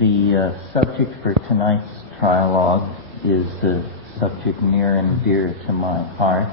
The subject for tonight's trialogue is a subject near and dear to my heart.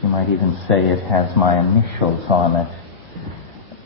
You might even say it has my initials on it.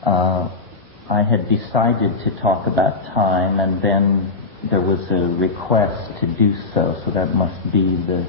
I had decided to talk about time, and then there was a request to do so that must be the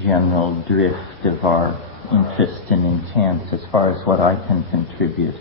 general drift of our interest and intent as far as what I can contribute.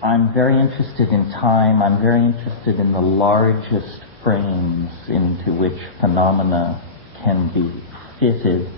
I'm very interested in time. I'm very interested in the largest frames into which phenomena can be fitted,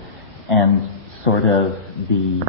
and sort of the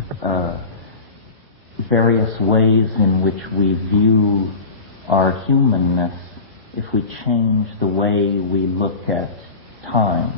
various ways in which we view our humanness if we change the way we look at time.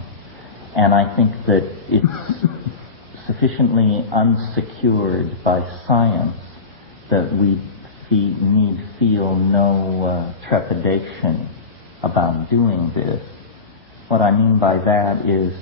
And I think that it's sufficiently unsecured by science that we need feel no trepidation about doing this. What I mean by that is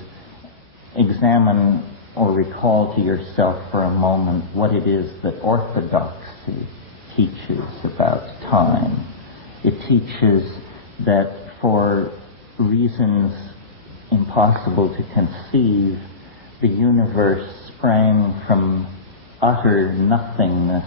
examine or recall to yourself for a moment what it is that orthodoxy teaches about time. It teaches that for reasons impossible to conceive, the universe sprang from utter nothingness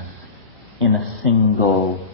in a single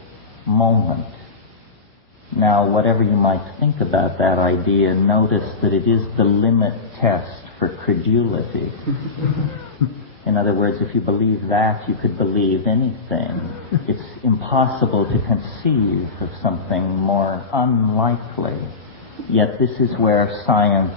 moment. Now, whatever you might think about that idea, notice that it is the limit test for credulity. In other words, if you believe that, you could believe anything. It's impossible to conceive of something more unlikely. Yet this is where science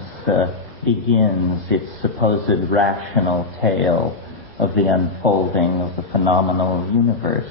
begins its supposed rational tale of the unfolding of the phenomenal universe.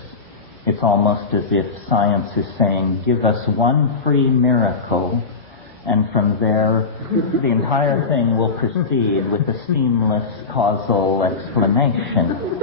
It's almost as if science is saying, give us one free miracle, and from there the entire thing will proceed with a seamless causal explanation.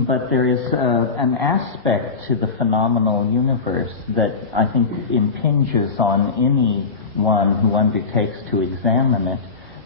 But there is an aspect to the phenomenal universe that I think impinges on anyone who undertakes to examine it,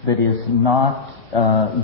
that is not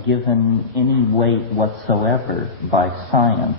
given any weight whatsoever by science.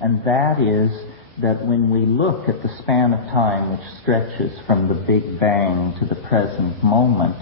And that is that when we look at the span of time which stretches from the Big Bang to the present moment,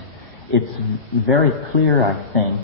it's very clear, I think,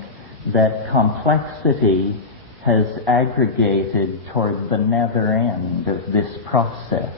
that complexity has aggregated toward the nether end of this process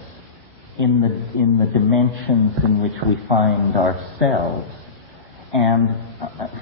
in the dimensions in which we find ourselves. And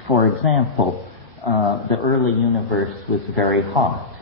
for example, the early universe was very hot,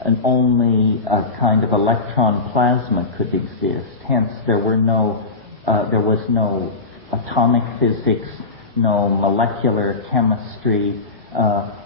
and only a kind of electron plasma could exist. Hence, there was no atomic physics, no molecular chemistry,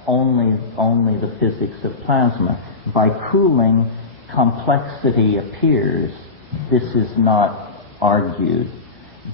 only the physics of plasma. By cooling, complexity appears. This is not argued.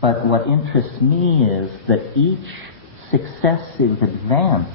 But what interests me is that each successive advance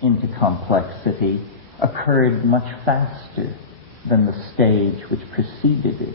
into complexity occurred much faster than the stage which preceded it.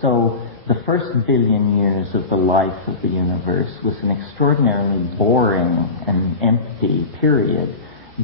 So the first billion years of the life of the universe was an extraordinarily boring and empty period.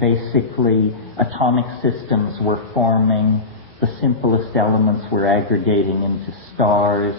Basically, atomic systems were forming, the simplest elements were aggregating into stars.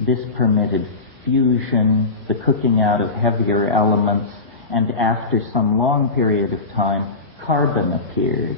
This permitted fusion, the cooking out of heavier elements, and after some long period of time, carbon appeared.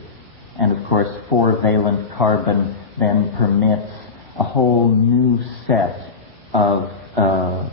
And of course, 4-valent carbon then permits a whole new set of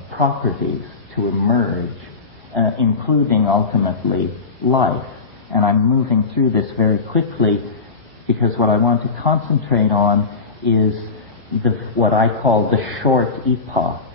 properties to emerge, including ultimately life. And I'm moving through this very quickly because what I want to concentrate on is what I call the short epochs.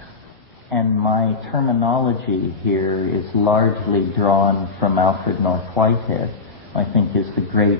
And my terminology here is largely drawn from Alfred North Whitehead, I think is the great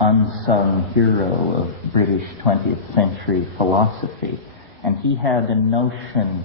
unsung hero of British 20th century philosophy. And he had a notion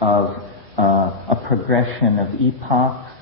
of a progression of epochs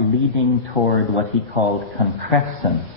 leading toward what he called concrescence.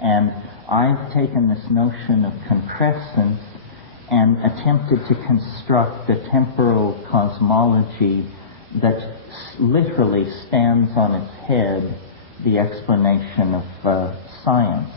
And I've taken this notion of concrescence and attempted to construct a temporal cosmology that literally stands on its head the explanation of science.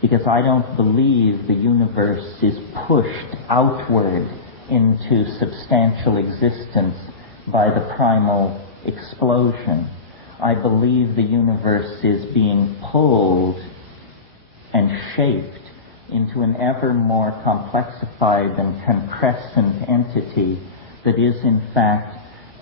because I don't believe the universe is pushed outward into substantial existence by the primal explosion. I believe the universe is being pulled and shaped into an ever more complexified and concrescent entity that is in fact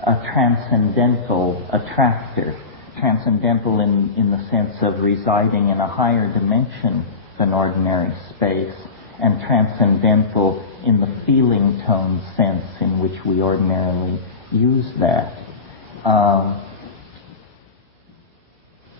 a transcendental attractor. Transcendental in the sense of residing in a higher dimension than ordinary space, and transcendental in the feeling tone sense in which we ordinarily use that.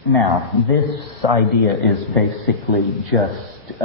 Now, this idea is basically just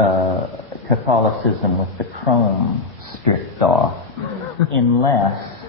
Catholicism with the chrome stripped off, unless,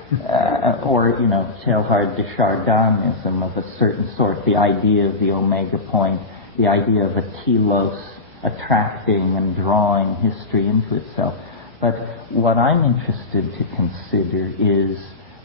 or, Teilhard de Chardin-ism of a certain sort, the idea of the omega point, the idea of a telos attracting and drawing history into itself. But what I'm interested to consider is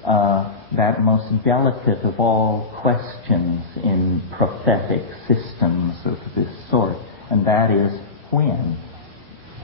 that most delicate of all questions in prophetic systems of this sort, and that is when.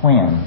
When?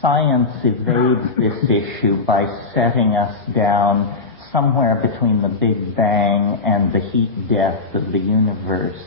Science evades this issue by setting us down somewhere between the Big Bang and the heat death of the universe,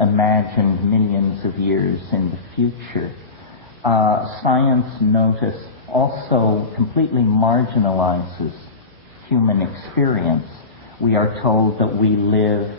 imagined millions of years in the future. Science, notice, also completely marginalizes human experience. We are told that we live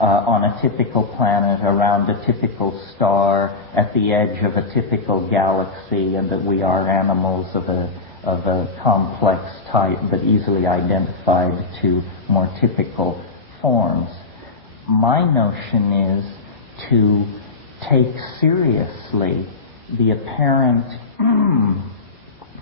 on a typical planet around a typical star at the edge of a typical galaxy, and that we are animals of a complex type but easily identified to more typical forms. My notion is to take seriously the apparent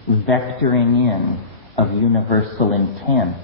vectoring in of universal intent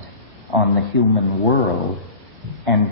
on the human world, and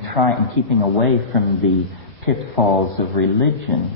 keeping away from the pitfalls of religion,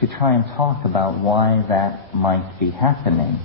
to try and talk about why that might be happening.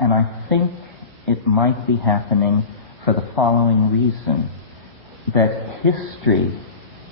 And I think it might be happening for the following reason: that history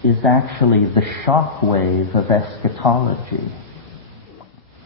is actually the shockwave of eschatology,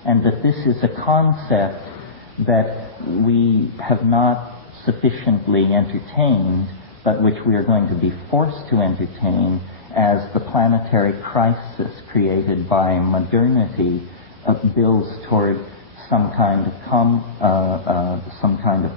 and that this is a concept that we have not sufficiently entertained, but which we are going to be forced to entertain as the planetary crisis created by modernity builds toward some kind of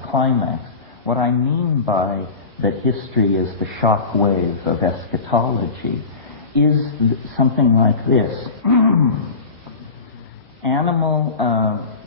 climax. What I mean by that history is the shock wave of eschatology is something like this.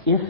If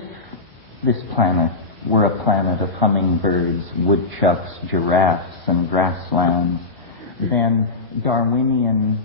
this planet were a planet of hummingbirds, woodchucks, giraffes, and grasslands, then Darwinian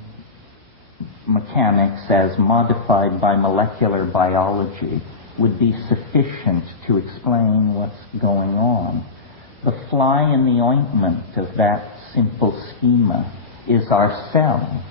mechanics, as modified by molecular biology, would be sufficient to explain what's going on. The fly in the ointment of that simple schema is ourselves.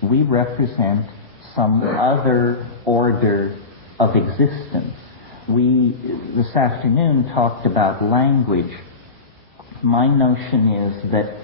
We represent some other order of existence. We, this afternoon, talked about language. My notion is that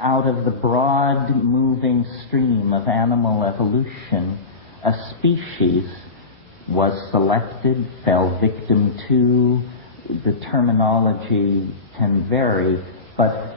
out of the broad moving stream of animal evolution, a species was selected, fell victim to. The terminology can vary, but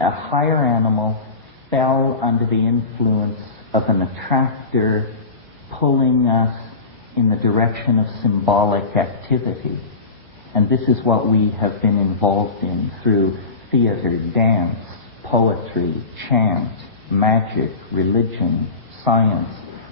a higher animal fell under the influence of an attractor pulling us in the direction of symbolic activity. And this is what we have been involved in through theater, dance, poetry, chant, magic, religion, science,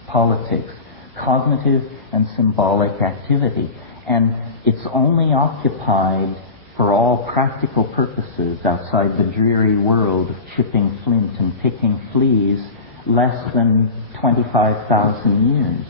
politics, cognitive and symbolic activity. And it's only occupied for all practical purposes outside the dreary world of chipping flint and picking fleas less than 25,000 years.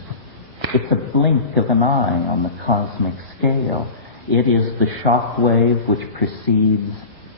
It's a blink of an eye on the cosmic scale. It is the shock wave which precedes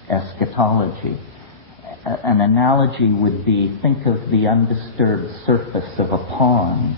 eschatology. An analogy would be, think of the undisturbed surface of a pond.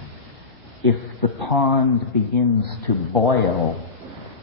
If the pond begins to boil,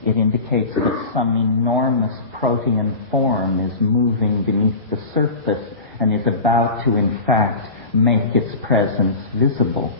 it indicates that some enormous protean form is moving beneath the surface and is about to, in fact, make its presence visible.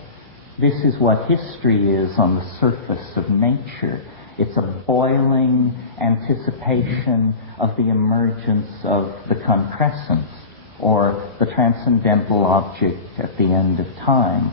This is what history is on the surface of nature. It's a boiling anticipation of the emergence of the concrescence, or the transcendental object at the end of time.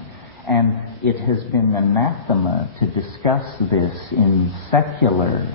And it has been anathema to discuss this in secular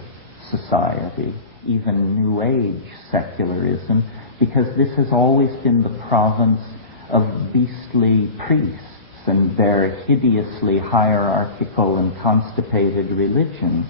society, even New Age secularism, because this has always been the province of beastly priests and their hideously hierarchical and constipated religions,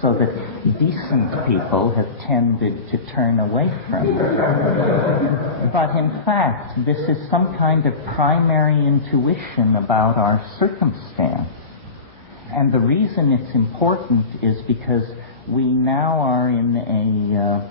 so that decent people have tended to turn away from it. But in fact, this is some kind of primary intuition about our circumstance. And the reason it's important is because we now are in a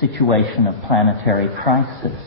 situation of planetary crisis,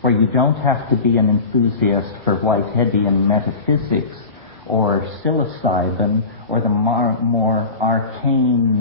where you don't have to be an enthusiast for Whiteheadian metaphysics or psilocybin or the more arcane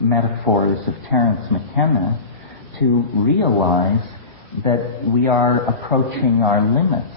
metaphors of Terence McKenna to realize that we are approaching our limits.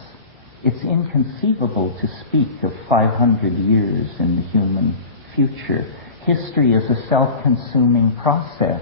It's inconceivable to speak of 500 years in the human future. History is a self-consuming process,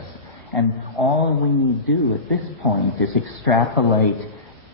and all we need do at this point is extrapolate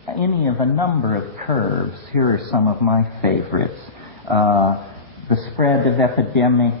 any of a number of curves. Here are some of my favorites. The spread of epidemic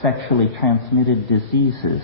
sexually transmitted diseases,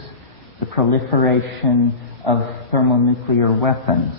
the proliferation of thermonuclear weapons,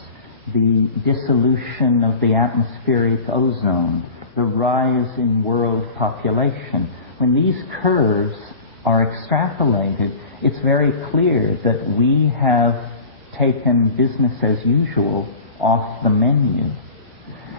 the dissolution of the atmospheric ozone, the rise in world population. When these curves are extrapolated, it's very clear that we have taken business as usual off the menu.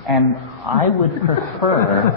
And I would prefer,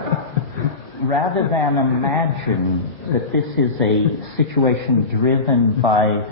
rather than imagine that this is a situation driven by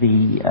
the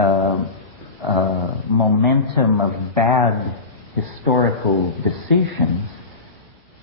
momentum of bad historical decisions,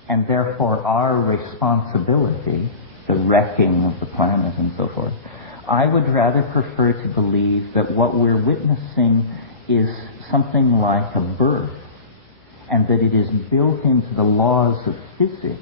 and therefore our responsibility, the wrecking of the planet and so forth, I would rather prefer to believe that what we're witnessing is something like a birth, and that it is built into the laws of physics,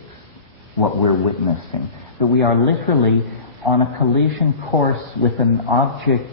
what we're witnessing. That we are literally on a collision course with an object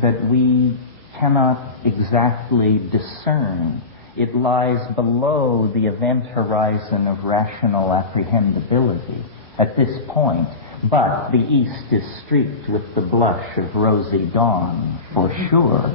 that we cannot exactly discern. It lies below the event horizon of rational apprehendability at this point. But the east is streaked with the blush of rosy dawn, for sure.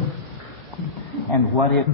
And what it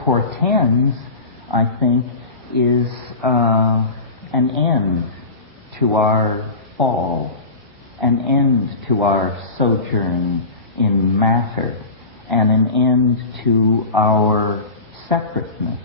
portends, I think, is an end to our fall, an end to our sojourn in matter, and an end to our separateness.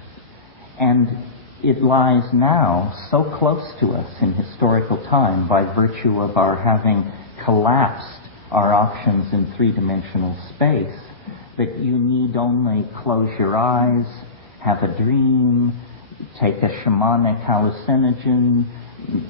And it lies now so close to us in historical time by virtue of our having collapsed our options in three-dimensional space, that you need only close your eyes, have a dream, take a shamanic hallucinogen,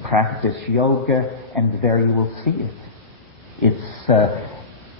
practice yoga, and there you will see it. It's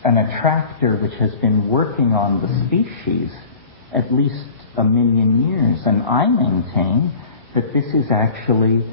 an attractor which has been working on the species at least 1 million years, and I maintain that this is actually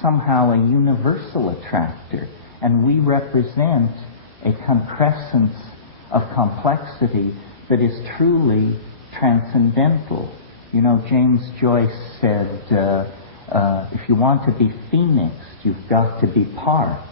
somehow a universal attractor, and we represent a concrescence of complexity that is truly transcendental. You know, James Joyce said, if you want to be phoenixed, you've got to be parked.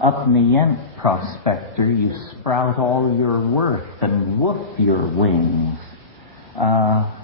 Up in the Yent prospector, you sprout all your worth and woof your wings.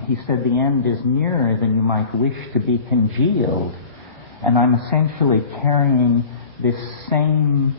He said the end is nearer than you might wish to be congealed. And I'm essentially carrying this same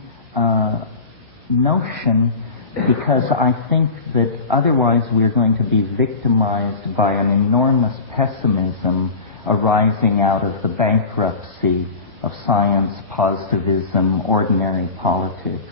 notion, because I think that otherwise we're going to be victimized by an enormous pessimism arising out of the bankruptcy of science, positivism, ordinary politics,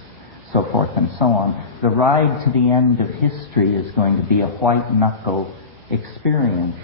so forth and so on. The ride to the end of history is going to be a white-knuckle experience.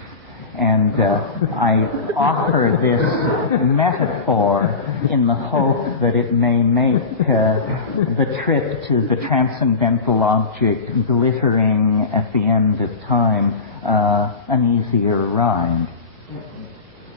And I offer this metaphor in the hope that it may make the trip to the transcendental object glittering at the end of time an easier ride.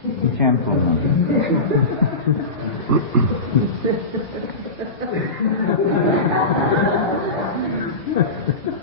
Gentlemen.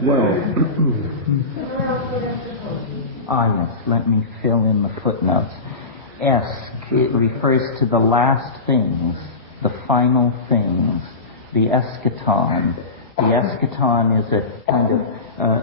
Well, yes, let me fill in the footnotes. It refers to the last things, the final things, the eschaton. The eschaton is a kind of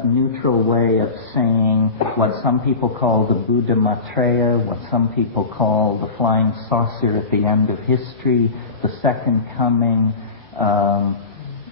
neutral way of saying what some people call the Buddha Maitreya, what some people call the flying saucer at the end of history, the second coming.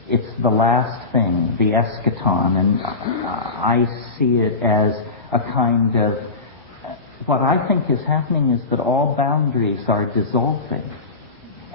It's the last thing, the eschaton, and I see it as a kind of, what I think is happening is that all boundaries are dissolving,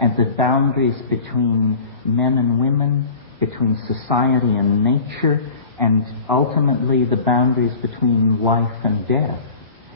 and the boundaries between men and women, between society and nature, and ultimately the boundaries between life and death.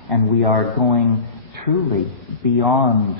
And we are going truly beyond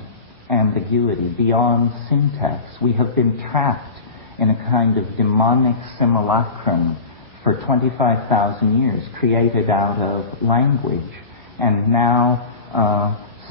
ambiguity, beyond syntax. We have been trapped in a kind of demonic simulacrum for 25,000 years, created out of language. And now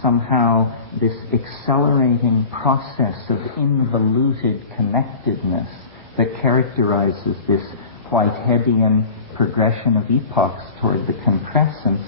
somehow this accelerating process of involuted connectedness that characterizes this Whiteheadian progression of epochs toward the concrescence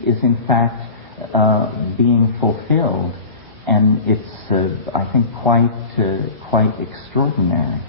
is in fact being fulfilled. And it's, I think, quite extraordinary.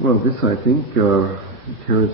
Well, this, I think, Terence,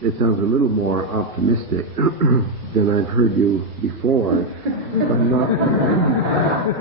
it sounds a little more optimistic than I've heard you before. If I'm not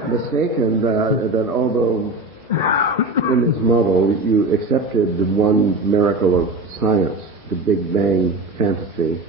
mistaken, that although in this model you accepted the one miracle of science, the Big Bang fantasy,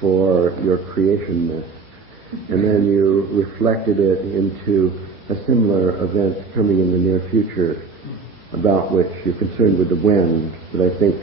for your creation myth, and then you reflected it into a similar event coming in the near future, about which you're concerned with the when, but I think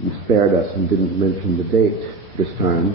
you spared us and didn't mention the date this time.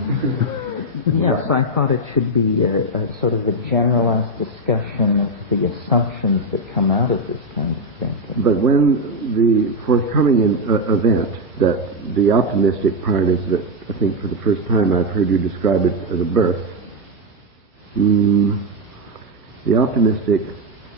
Yes, I thought it should be a sort of a generalized discussion of the assumptions that come out of this kind of thinking. But when the forthcoming event, that the optimistic part is that, I think for the first time I've heard you describe it as a birth. The optimistic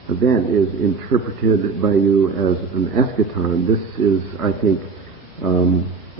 event is interpreted by you as an eschaton. This is, I think,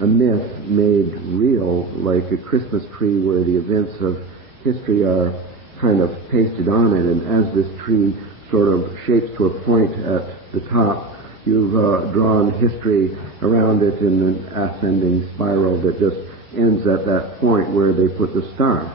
a myth made real, like a Christmas tree where the events of history are kind of pasted on it, and as this tree sort of shapes to a point at the top, you've drawn history around it in an ascending spiral that just ends at that point where they put the star.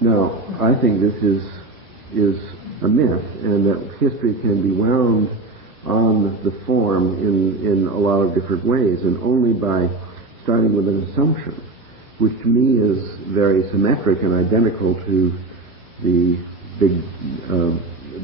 Now, I think this is a myth, and that history can be wound on the form in a lot of different ways, and only by starting with an assumption, which to me is very symmetric and identical to the big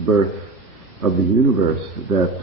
birth of the universe that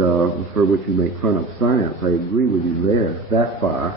for which you make fun of science. I agree with you there. That far,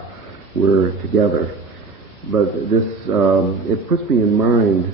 we're together. But this, it puts me in mind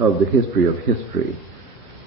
of the history of history,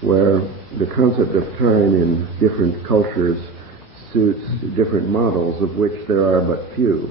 where the concept of time in different cultures suits different models, of which there are but few.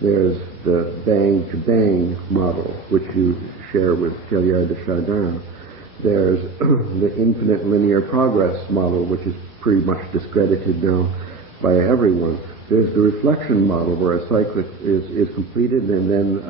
There's the bang-to-bang model, which you share with Teilhard de Chardin. There's the infinite linear progress model, which is pretty much discredited now by everyone. There's the reflection model, where a cycle is completed and then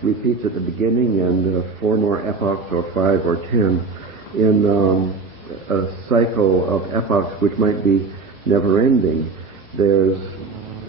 repeats at the beginning, and 4 more epochs, or 5 or 10, in a cycle of epochs which might be never-ending. There's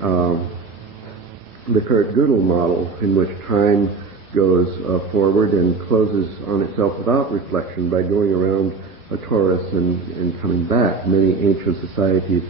the Kurt Gödel model, in which time goes forward and closes on itself without reflection by going around a torus and coming back. Many ancient societies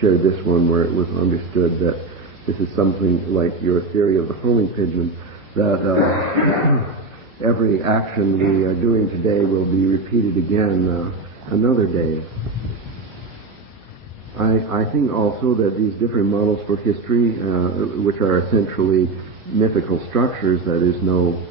shared this one, where it was understood that this is something like your theory of the homing pigeon, that every action we are doing today will be repeated again another day. I think also that these different models for history, which are essentially mythical structures, that is, no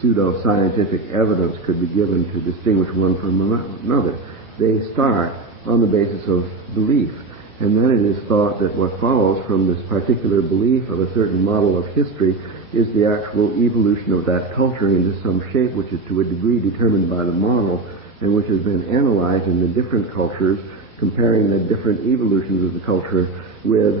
pseudo-scientific evidence could be given to distinguish one from another. They start on the basis of belief, and then it is thought that what follows from this particular belief of a certain model of history is the actual evolution of that culture into some shape which is to a degree determined by the model and which has been analyzed in the different cultures, comparing the different evolutions of the culture with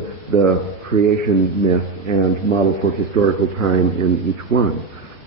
the creation myth and model for historical time in each one.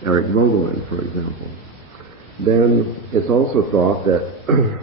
Eric Vogelin, for example. Then it's also thought that,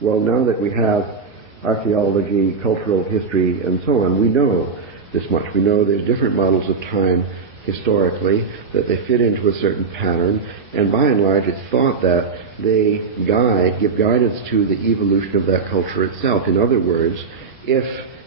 well, now that we have archaeology, cultural history, and so on, we know this much. We know there's different models of time historically, that they fit into a certain pattern, and by and large it's thought that they give guidance to the evolution of that culture itself. In other words, if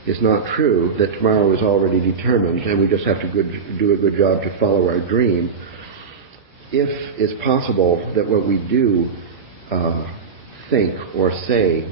it's not true that tomorrow is already determined and we just have to do a good job to follow our dream, if it's possible that what we do think or say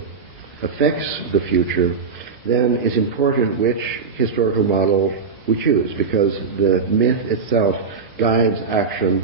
affects the future, then it's important which historical model we choose, because the myth itself guides action,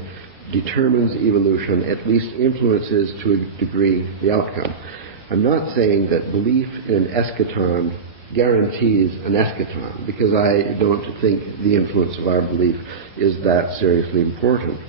determines evolution, at least influences to a degree the outcome. I'm not saying that belief in an eschaton guarantees an eschaton, because I don't think the influence of our belief is that seriously important.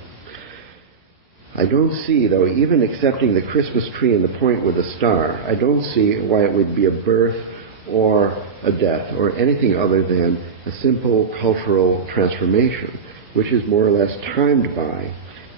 I don't see, though, even accepting the Christmas tree and the point with the star, I don't see why it would be a birth or a death or anything other than a simple cultural transformation, which is more or less timed by,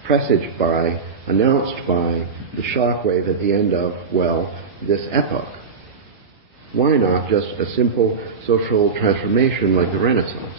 presaged by, announced by the shockwave at the end of, well, this epoch. Why not just a simple social transformation like the Renaissance?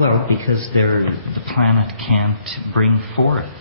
Well, because the planet can't bring forth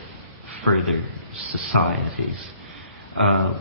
further societies.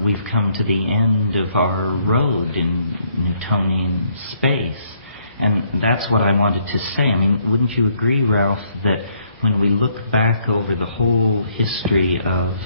We've come to the end of our road in Newtonian space. And that's what I wanted to say. I mean, wouldn't you agree, Ralph, that when we look back over the whole history of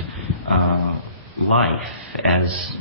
life as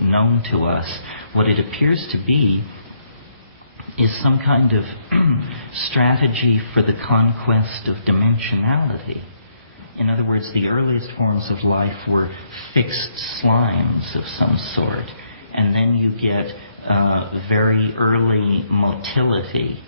known to us, what it appears to be is some kind of strategy for the conquest of dimensionality. In other words, the earliest forms of life were fixed slimes of some sort, and then you get very early motility,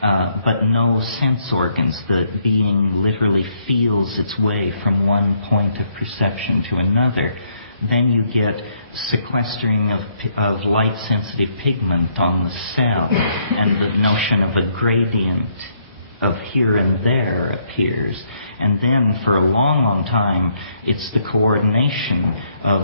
but no sense organs. The being literally feels its way from one point of perception to another. Then you get sequestering of light-sensitive pigment on the cell, and the notion of a gradient of here and there appears. And then for a long, long time, it's the coordination of,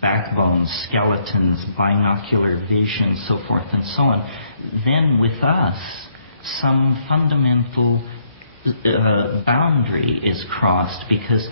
backbones, skeletons, binocular vision, so forth and so on. Then with us, some fundamental boundary is crossed, because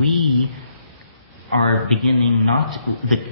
we are beginning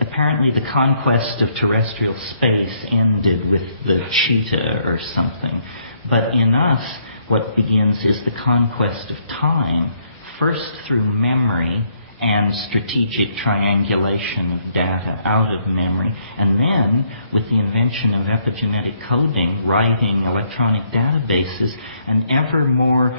apparently the conquest of terrestrial space ended with the cheetah or something. But in us, what begins is the conquest of time, first through memory and strategic triangulation of data out of memory, and then with the invention of epigenetic coding, writing electronic databases, an ever more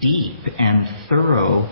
deep and thorough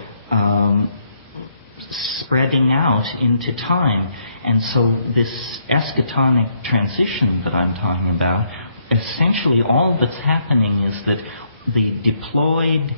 spreading out into time. And so this eschatonic transition that I'm talking about, essentially all that's happening is that the deployed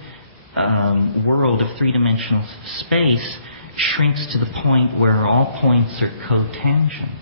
world of three-dimensional space shrinks to the point where all points are cotangent,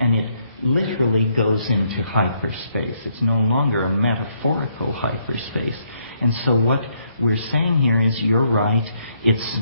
and it literally goes into hyperspace. It's no longer a metaphorical hyperspace. And so what we're saying here is, you're right, it's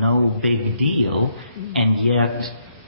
no big deal, and yet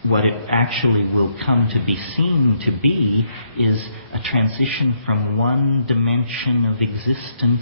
what it actually will come to be seen to be is a transition from one dimension of existence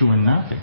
to another.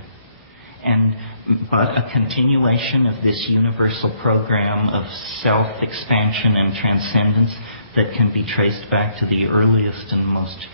But a continuation of this universal program of self-expansion and transcendence that can be traced back to the earliest and most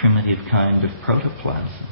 primitive kind of protoplasm.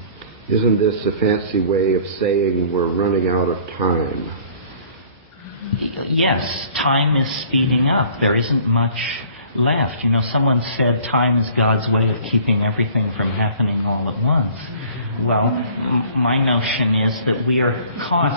Isn't this a fancy way of saying we're running out of time? Yes, time is speeding up. There isn't much left. Someone said time is God's way of keeping everything from happening all at once. Well, my notion is that we are caught,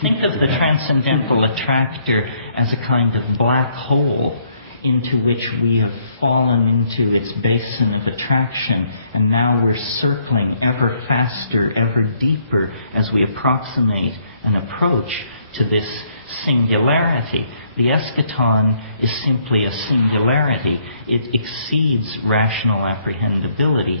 think of the transcendental attractor as a kind of black hole into which we have fallen into its basin of attraction, and now we're circling ever faster, ever deeper as we approximate and approach to this singularity. The eschaton is simply a singularity. It exceeds rational apprehendability.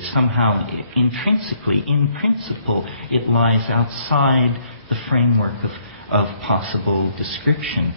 Somehow, intrinsically, in principle, it lies outside the framework of possible description.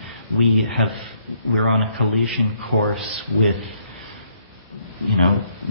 We're on a collision course with,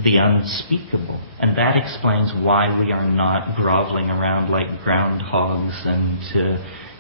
the unspeakable. And that explains why we are not groveling around like groundhogs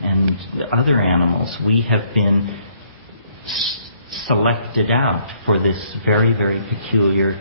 and other animals. We have been selected out for this very, very peculiar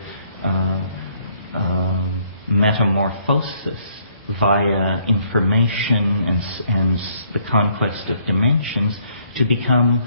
metamorphosis via information and the conquest of dimensions to become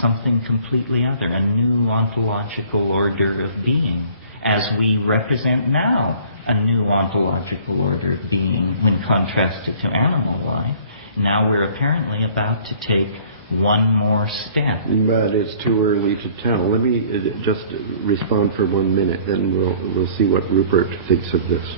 something completely other, a new ontological order of being, as we represent now a new ontological order of being when contrasted to animal life. Now we're apparently about to take one more step. But it's too early to tell. Let me just respond for 1 minute, then we'll see what Rupert thinks of this.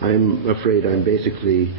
I'm afraid I'm basically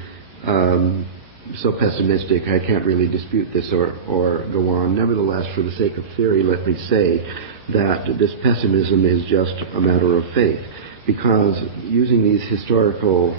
so pessimistic I can't really dispute this or go on. Nevertheless, for the sake of theory, let me say that this pessimism is just a matter of faith, because using these historical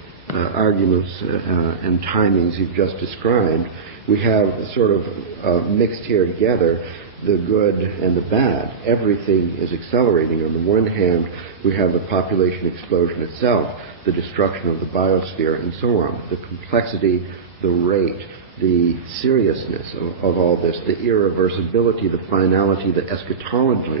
arguments and timings you've just described, we have sort of mixed here together the good and the bad. Everything is accelerating. On the one hand, we have the population explosion itself, the destruction of the biosphere, and so on. The complexity, the rate, the seriousness of all this, the irreversibility, the finality, the eschatology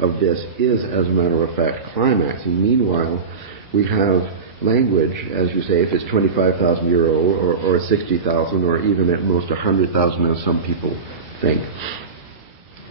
of this is, as a matter of fact, climaxing. Meanwhile, we have language, as you say, if it's 25,000 year old or 60,000 or even at most 100,000, as some people think.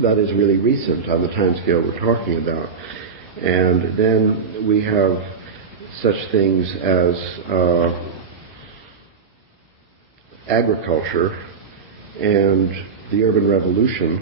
That is really recent on the time scale we're talking about. And then we have such things as agriculture and the urban revolution,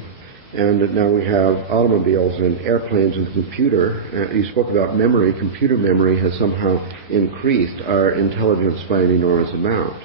and now we have automobiles and airplanes and computer. You spoke about memory. Computer memory has somehow increased our intelligence by an enormous amount.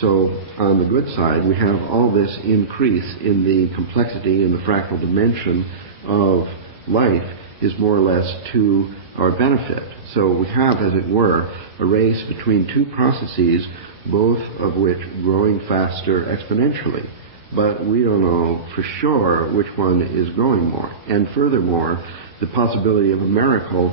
So on the good side, we have all this increase in the complexity and the fractal dimension of life is more or less to our benefit. So we have, as it were, a race between two processes, both of which growing faster exponentially. But we don't know for sure which one is growing more. And furthermore, the possibility of a miracle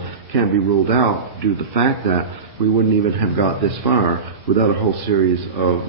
can't be ruled out due to the fact that we wouldn't even have got this far without a series of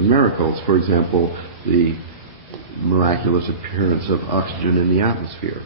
miracles. For example, the miraculous appearance of oxygen in the atmosphere.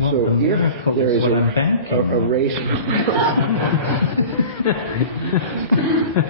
Well, so if there is a race,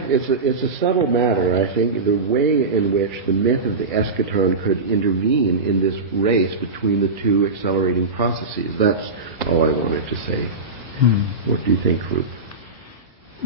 it's a subtle matter, I think, the way in which the myth of the eschaton could intervene in this race between the two accelerating processes. That's all I wanted to say. What do you think, Ruth?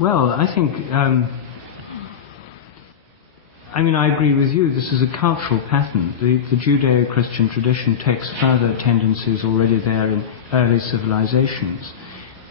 Well, I think, I agree with you. This is a cultural pattern. The Judeo-Christian tradition takes further tendencies already there in early civilizations.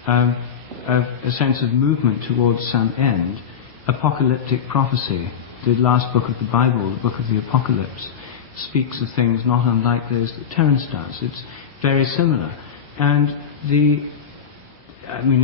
A sense of movement towards some end. Apocalyptic prophecy, the last book of the Bible, the book of the Apocalypse, speaks of things not unlike those that Terence does. It's very similar. And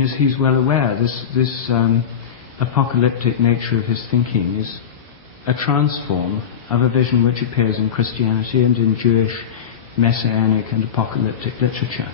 as he's well aware, this apocalyptic nature of his thinking is a transform of a vision which appears in Christianity and in Jewish messianic and apocalyptic literature.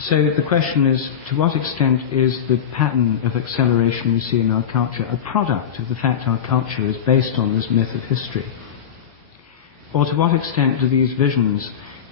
So the question is, to what extent is the pattern of acceleration we see in our culture a product of the fact our culture is based on this myth of history? Or to what extent do these visions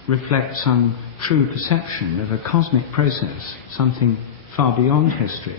reflect some true perception of a cosmic process, something far beyond history?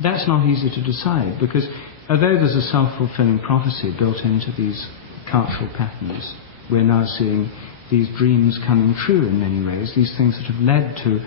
That's not easy to decide, because although there's a self-fulfilling prophecy built into these cultural patterns, we're now seeing these dreams coming true in many ways, these things that have led to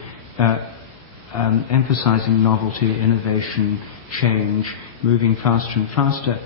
emphasizing novelty, innovation, change, moving faster and faster.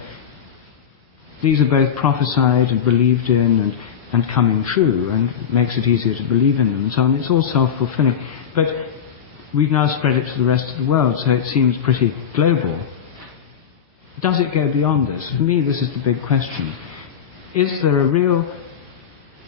These are both prophesied and believed in and coming true and makes it easier to believe in them and so on. It's all self-fulfilling. But we've now spread it to the rest of the world, so it seems pretty global. Does it go beyond this? For me, this is the big question. Is there a real,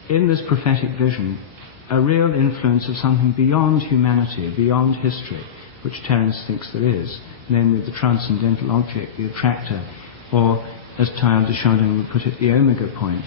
in this prophetic vision, a real influence of something beyond humanity, beyond history, which Terence thinks there is, namely the transcendental object, the attractor, or, as Teilhard de Chardin would put it, the omega point?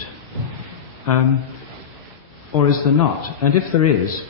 Or is there not? And if there is,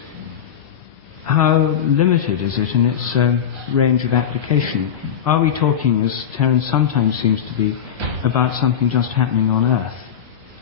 how limited is it in its range of application? Are we talking, as Terence sometimes seems to be, about something just happening on Earth?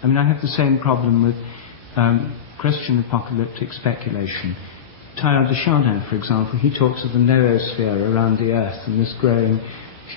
I mean, I have the same problem with Christian apocalyptic speculation. Teilhard de Chardin, for example, he talks of the noosphere around the Earth and this growing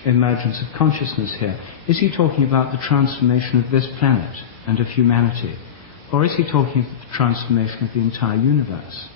emergence of consciousness here. Is he talking about the transformation of this planet and of humanity? Or is he talking of the transformation of the entire universe?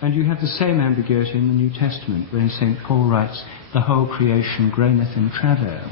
And you have the same ambiguity in the New Testament, when St. Paul writes, the whole creation groaneth in travail.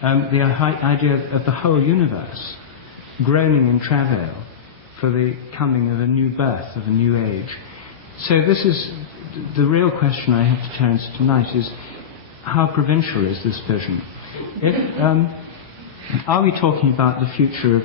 The idea of the whole universe groaning in travail for the coming of a new birth, of a new age. So this is the real question I have to Terence tonight, is how provincial is this vision? Are we talking about the future of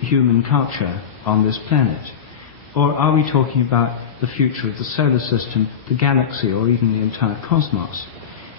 human culture on this planet? Or are we talking about the future of the solar system, the galaxy, or even the entire cosmos?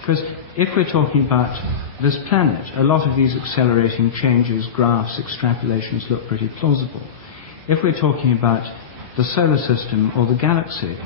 Because if we're talking about this planet, a lot of these accelerating changes, graphs, extrapolations look pretty plausible. If we're talking about the solar system or the galaxy,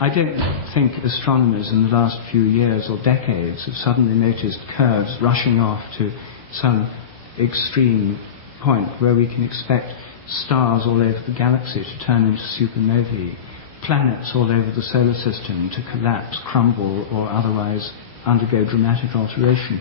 I don't think astronomers in the last few years or decades have suddenly noticed curves rushing off to some extreme point where we can expect stars all over the galaxy to turn into supernovae, planets all over the solar system to collapse, crumble, or otherwise undergo dramatic alteration.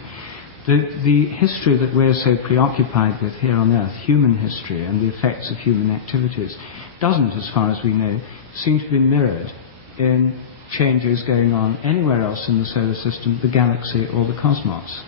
The history that we're so preoccupied with here on Earth, human history and the effects of human activities, doesn't, as far as we know, seem to be mirrored in changes going on anywhere else in the solar system, the galaxy, or the cosmos.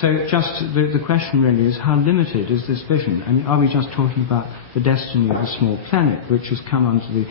So just the question really is, how limited is this vision? I mean, are we just talking about the destiny of a small planet which has come under the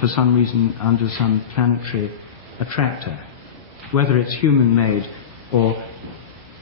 for some reason under some planetary attractor? Whether it's human-made or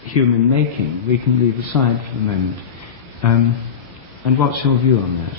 human-making, we can leave aside for the moment. And what's your view on that?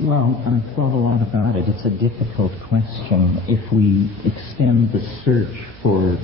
Well, I've thought a lot about it. It's a difficult question. If we extend the search for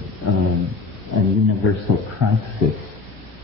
a universal crisis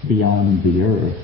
beyond the Earth,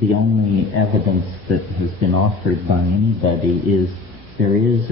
the only evidence that has been offered by anybody is there is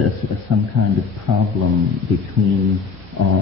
some kind of problem between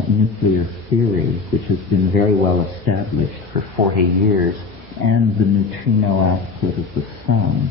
nuclear theory, which has been very well established for 40 years, and the neutrino output of the sun.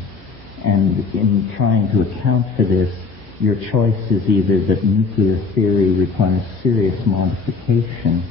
And in trying to account for this, your choice is either that nuclear theory requires serious modification,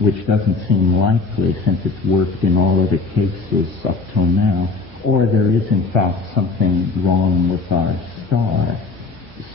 which doesn't seem likely since it's worked in all other cases up till now, or there is in fact something wrong with our star.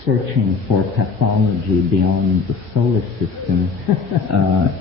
Searching for pathology beyond the solar system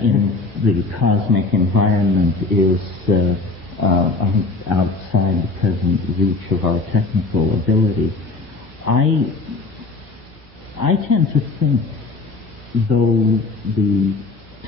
in the cosmic environment is, I think, outside the present reach of our technical ability. I tend to think, though the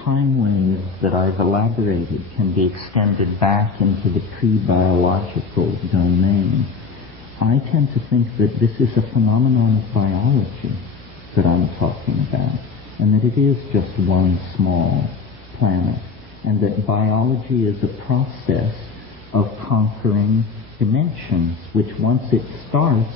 time waves that I've elaborated can be extended back into the pre-biological domain, I tend to think that this is a phenomenon of biology that I'm talking about, and that it is just one small planet, and that biology is a process of conquering dimensions, which once it starts,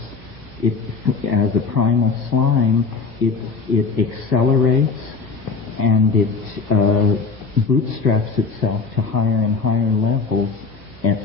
as a primal slime, it accelerates and it bootstraps itself to higher and higher levels at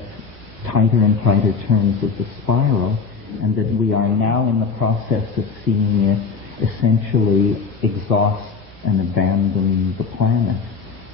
tighter and tighter turns of the spiral, and that we are now in the process of seeing it essentially exhaust and abandon the planet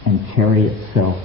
and carry itself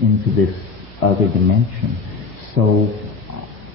into this other dimension. So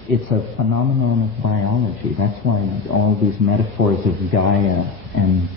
it's a phenomenon of biology. That's why all these metaphors of Gaia and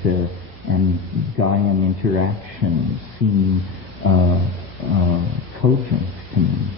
Gaian interaction seem cogent to me.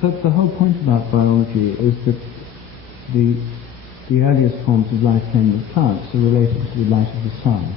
But the whole point about biology is that the earliest forms of life came with plants are related to the light of the sun.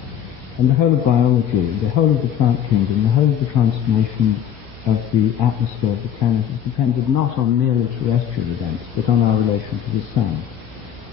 And the whole of biology, the whole of the plant kingdom, the whole of the transformation of the atmosphere of the planet is dependent not on merely terrestrial events, but on our relation to the sun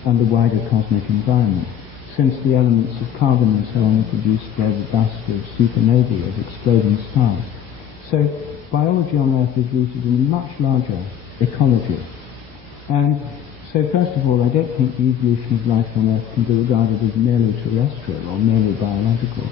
and the wider cosmic environment, since the elements of carbon and so on are produced by the dust of supernovae, of exploding stars. So biology on Earth is rooted in a much larger ecology. And so first of all, I don't think the evolution of life on Earth can be regarded as merely terrestrial or merely biological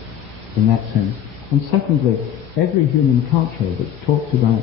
in that sense. And secondly, every human culture that talks about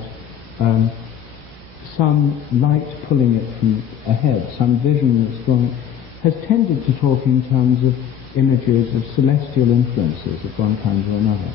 some light pulling it from ahead, some vision that's going, has tended to talk in terms of images of celestial influences of one kind or another.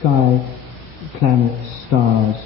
Sky, planets, stars,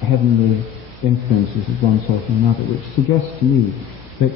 heavenly influences of one sort or another, which suggests to me that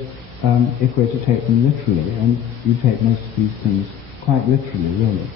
if we're to take them literally, and you take most of these things quite literally, really,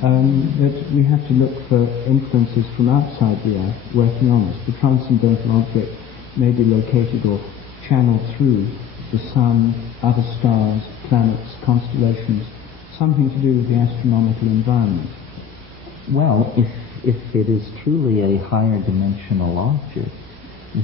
that we have to look for influences from outside the Earth working on us. The transcendental object may be located or channeled through the sun, other stars, planets, constellations, something to do with the astronomical environment. Well, if it is truly a higher dimensional object,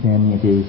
then it is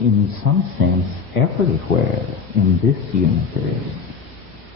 in some sense everywhere in this universe.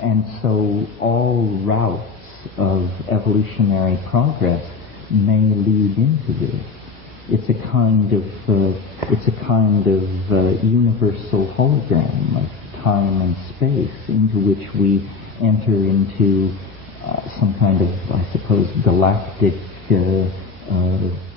And so all routes of evolutionary progress may lead into this. It's a kind of universal hologram of time and space into which we enter into some kind of, I suppose, galactic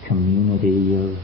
community of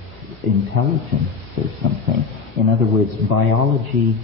intelligence or something. In other words, biology,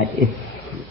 if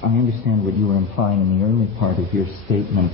I understand what you were implying in the early part of your statement,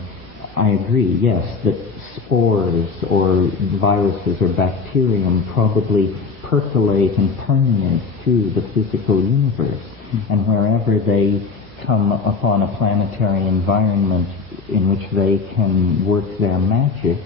I agree, yes, that spores or viruses or bacterium probably percolate and permeate through the physical universe. And wherever they come upon a planetary environment in which they can work their magic,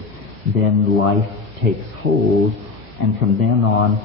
then life takes hold, and from then on,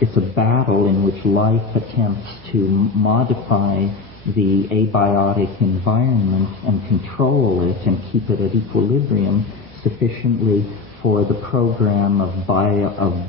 it's a battle in which life attempts to modify the abiotic environment and control it and keep it at equilibrium sufficiently for the program of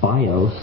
bios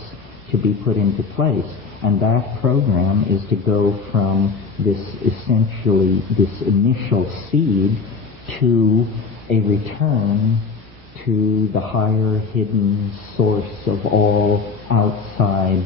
to be put into place. And that program is to go from this initial seed to a return to the higher hidden source of all outside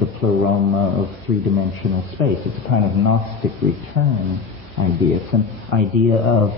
the pleroma of three-dimensional space. It's a kind of Gnostic return idea. It's an idea of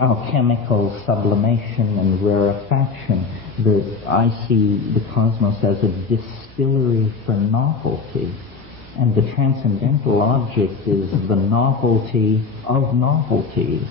alchemical sublimation and rarefaction. I see the cosmos as a distillery for novelty, and the transcendental object is the novelty of novelties.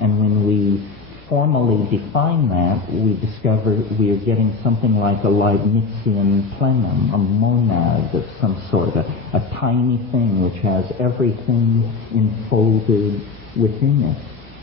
And when we formally define that, we discover we are getting something like a Leibnizian plenum, a monad of some sort, a tiny thing which has everything enfolded within it.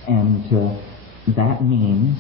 And that means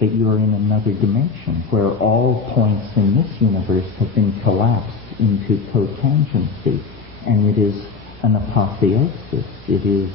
that you're in another dimension where all points in this universe have been collapsed into cotangency. And it is an apotheosis. It is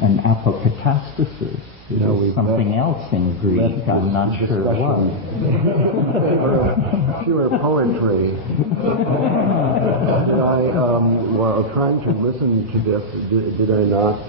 an apokatastasis. It is something else in Greek. I'm not sure what. Pure poetry. While trying to listen to this, did I not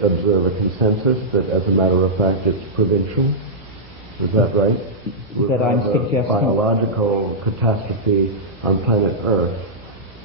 observe a consensus that, as a matter of fact, it's provincial? Is that right? That I'm suggesting biological catastrophe on planet Earth.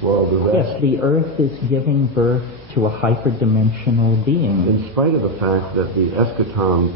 Well, the rest. Yes, the Earth is giving birth to a hyperdimensional being. In spite of the fact that the eschaton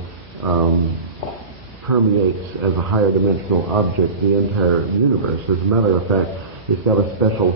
permeates as a higher dimensional object the entire universe. As a matter of fact, it's got a special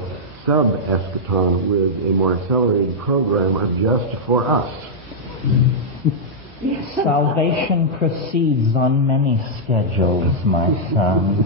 sub-eschaton with a more accelerated program just for us. Salvation proceeds on many schedules, my son.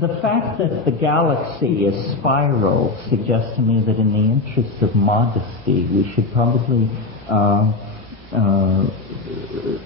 The fact that the galaxy is spiral suggests to me that in the interest of modesty, we should probably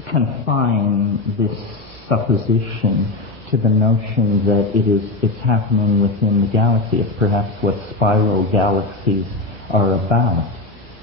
confine this supposition to the notion that it's happening within the galaxy. It's perhaps what spiral galaxies are about.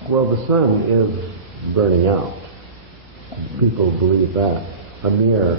Well, the sun is burning out. People believe that. A mere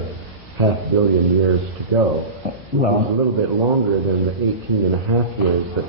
500 million years to go. Well, a little bit longer than the 18.5 years that...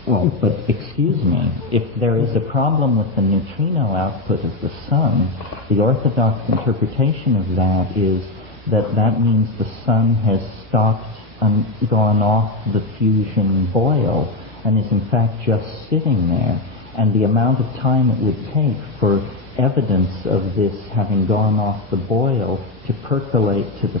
Well, but excuse me, if there is a problem with the neutrino output of the sun, the orthodox interpretation of that is that means the sun has stopped and gone off the fusion boil and is in fact just sitting there. And the amount of time it would take for evidence of this having gone off the boil to percolate to the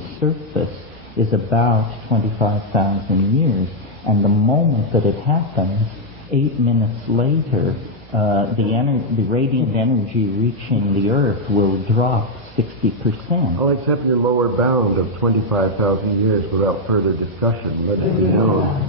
surface is about 25,000 years. And the moment that it happens, 8 minutes later, the radiant energy reaching the Earth will drop 60%. I'll accept your lower bound of 25,000 years without further discussion. Let it be known.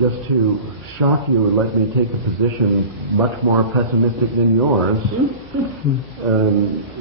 Just to shock you, let me take a position much more pessimistic than yours.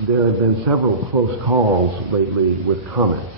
There have been several close calls lately with comets.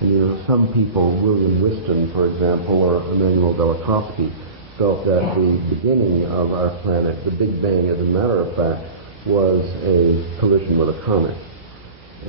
And some people, William Whiston, for example, or Emmanuel Velikovsky, felt that the beginning of our planet, the Big Bang, as a matter of fact, was a collision with a comet.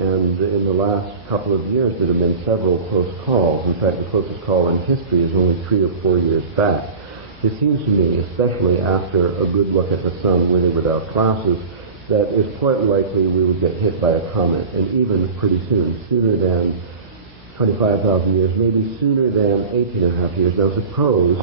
And in the last couple of years, there have been several close calls. In fact, the closest call in history is only 3 or 4 years back. It seems to me, especially after a good look at the sun with or without glasses, that it's quite likely we would get hit by a comet, and even pretty soon, sooner than 25,000 years, maybe sooner than 18.5 years. Now suppose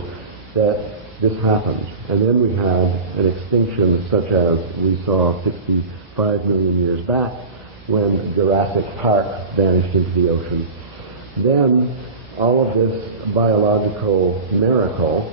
that this happened, and then we had an extinction such as we saw 65 million years back when Jurassic Park vanished into the ocean. Then all of this biological miracle,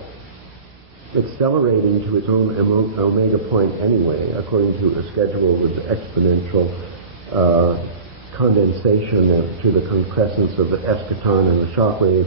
accelerating to its own omega point anyway, according to a schedule with exponential condensation to the concrescence of the eschaton and the shock wave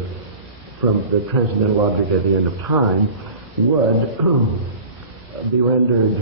from the transcendental object at the end of time would be rendered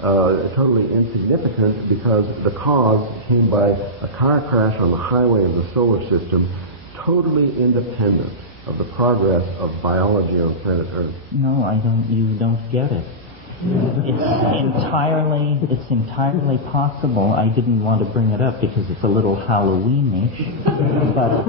totally insignificant because the cause came by a car crash on the highway of the solar system, totally independent of the progress of biology on planet Earth. No, you don't get it. It's entirely possible. I didn't want to bring it up because it's a little Halloweenish, but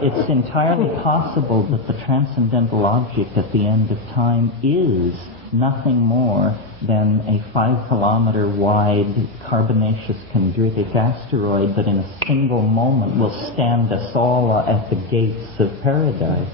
it's entirely possible that the transcendental object at the end of time is nothing more than a 5-kilometer wide carbonaceous chondritic asteroid that in a single moment will stand us all at the gates of paradise.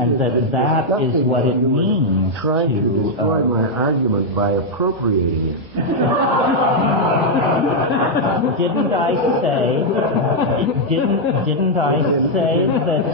And that is what it means to destroy my argument by appropriating it. Didn't I say that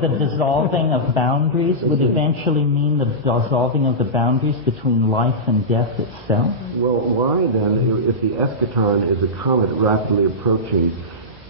the dissolving of boundaries would eventually mean the dissolving of the boundaries between life and death itself? Well, why then, if the eschaton is a comet rapidly approaching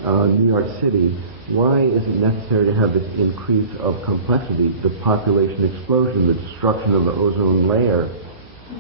New York City, why is it necessary to have this increase of complexity, the population explosion, the destruction of the ozone layer?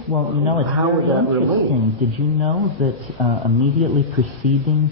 Well, it's very interesting. Did you know that immediately preceding,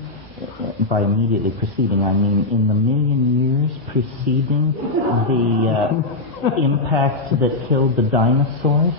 by immediately preceding, I mean in the million years preceding the impact that killed the dinosaurs,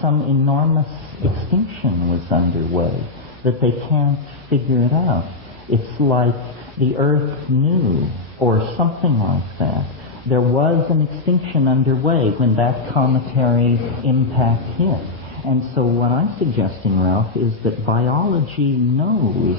some enormous extinction was underway, that they can't figure it out. It's like the Earth knew, or something like that. There was an extinction underway when that cometary impact hit. And so what I'm suggesting, Ralph, is that biology knows.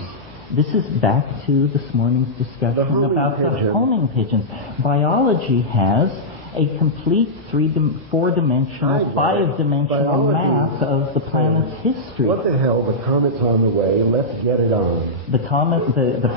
This is back to this morning's discussion about the homing pigeons. Biology has a complete 4-dimensional, 5-dimensional map of the planet's history. What the hell? The comet's on the way. Let's get it on. The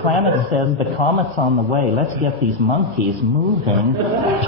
planet says the comet's on the way. Let's get these monkeys moving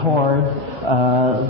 toward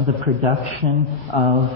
the production of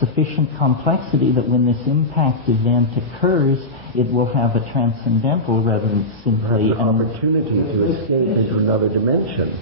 sufficient complexity that when this impact event occurs, it will have a transcendental rather than simply an opportunity to escape into another dimension.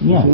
Yes.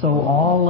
So all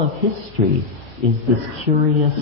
of history is this curious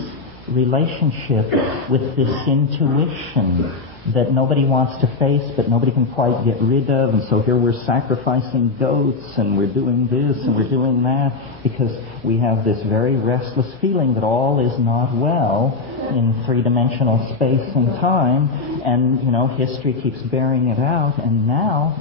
relationship with this intuition that nobody wants to face, but nobody can quite get rid of, and so here we're sacrificing goats, and we're doing this, and we're doing that, because we have this very restless feeling that all is not well in three-dimensional space and time, and, history keeps bearing it out, and now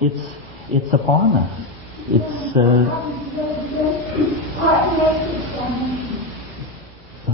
it's upon us. It's,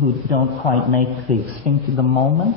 who don't quite make the extinct of the moment?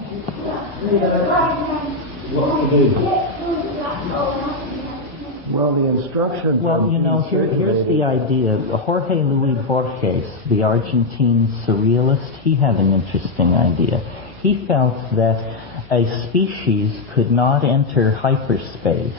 Well, the instructions... Well, here's the idea. Jorge Luis Borges, the Argentine surrealist, he had an interesting idea. He felt that a species could not enter hyperspace,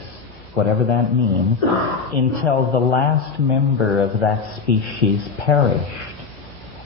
whatever that means, until the last member of that species perished.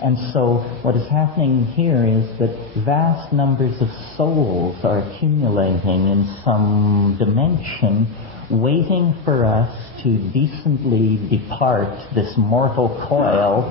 And so what is happening here is that vast numbers of souls are accumulating in some dimension, waiting for us to decently depart this mortal coil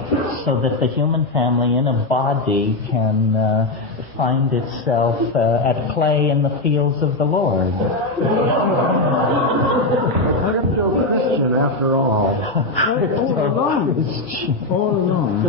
so that the human family in a body can find itself at play in the fields of the Lord. I'm still Christian after all. All along.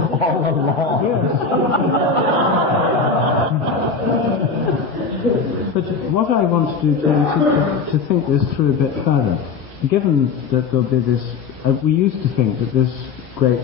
But what I want to do to think this through a bit further, given that there'll be this, we used to think that this great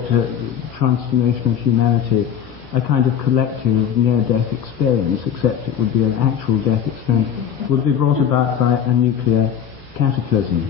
transformation of humanity, a kind of collective near-death experience, except it would be an actual death experience, would be brought about by a nuclear cataclysm.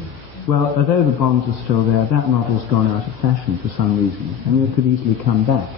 Well, although the bombs are still there, that model's gone out of fashion for some reason. I mean, it could easily come back.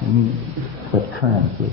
But currently,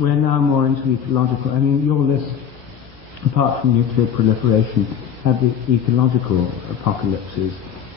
we're now more into ecological. I mean, your list, apart from nuclear proliferation, had the ecological apocalypses.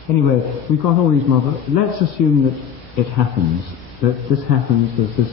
Anyway, we've got all these models. Let's assume that it happens, that this happens, there's this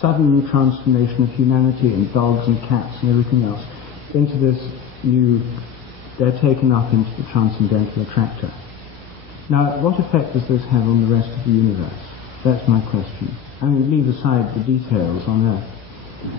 sudden transformation of humanity and dogs and cats and everything else into this new, they're taken up into the transcendental attractor. Now, what effect does this have on the rest of the universe? That's my question. I mean, leave aside the details on that.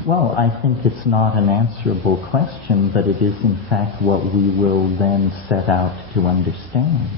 Well, I think it's not an answerable question, but it is in fact what we will then set out to understand.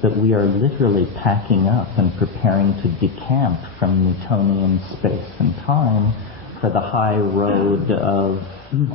That we are literally packing up and preparing to decamp from Newtonian space and time for the high road of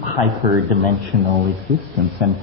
hyper-dimensional existence. And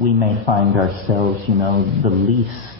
we may find ourselves, the least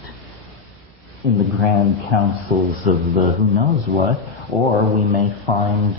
in the grand councils of the who knows what, or we may find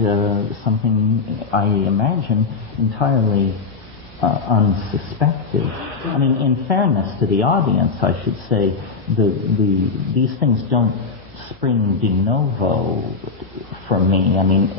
something, I imagine, entirely unsuspected. I mean, in fairness to the audience, I should say, these things don't spring de novo for me. I mean,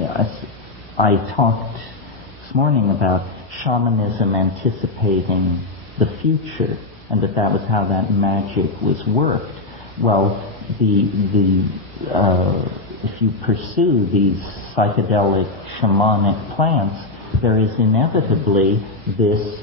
I talked this morning about shamanism anticipating the future, and that was how that magic was worked. Well, if you pursue these psychedelic shamanic plants, there is inevitably this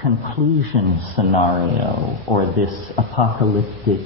conclusion scenario or this apocalyptic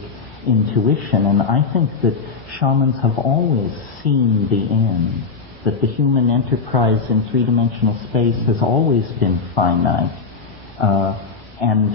intuition, and I think that shamans have always seen the end, that the human enterprise in three-dimensional space has always been finite. And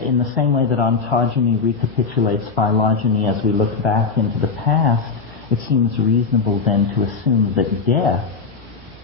in the same way that ontogeny recapitulates phylogeny as we look back into the past, it seems reasonable then to assume that death,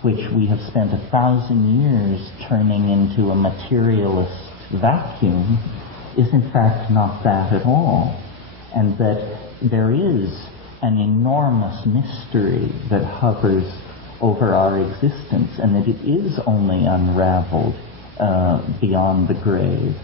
which we have spent 1,000 years turning into a materialist vacuum, is in fact not that at all, and that there is an enormous mystery that hovers over our existence, and that it is only unraveled beyond the grave.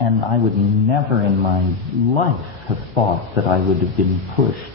And I would never in my life have thought that I would have been pushed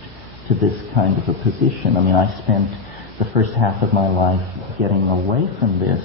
to this kind of a position. I mean, I spent the first half of my life getting away from this,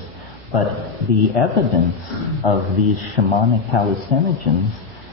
but the evidence of these shamanic hallucinogens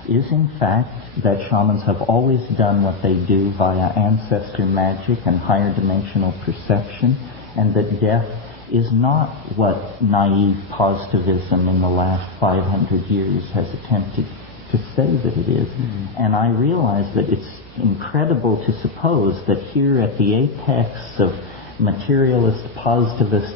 is in fact that shamans have always done what they do via ancestor magic and higher dimensional perception, and that death is not what naive positivism in the last 500 years has attempted to say that it is. And I realize that it's incredible to suppose that here at the apex of materialist, positivist,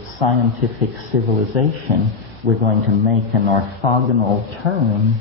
scientific civilization, we're going to make an orthogonal turn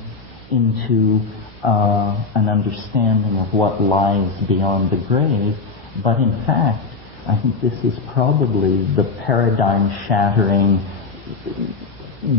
into an understanding of what lies beyond the grave. But in fact, I think this is probably the paradigm-shattering,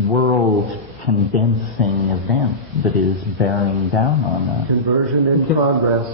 world-condensing event that is bearing down on us. Conversion in progress.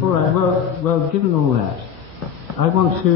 All right. Well, given all that, I want to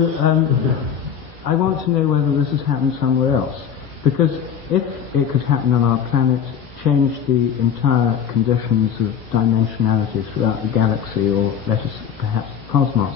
know whether this has happened somewhere else. Because if it could happen on our planet, change the entire conditions of dimensionality throughout the galaxy, or let us perhaps the cosmos,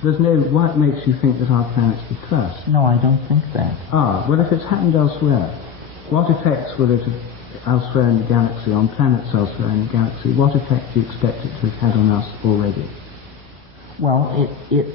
what makes you think that our planet's the first? No, I don't think that. Well, if it's happened elsewhere, what effects will it have elsewhere in the galaxy, on planets elsewhere in the galaxy? What effect do you expect it to have had on us already? Well, it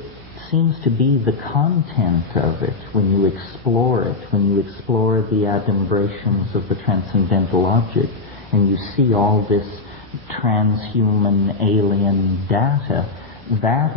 seems to be the content of it when you explore it, when you explore the adumbrations of the transcendental object, and you see all this transhuman alien data. That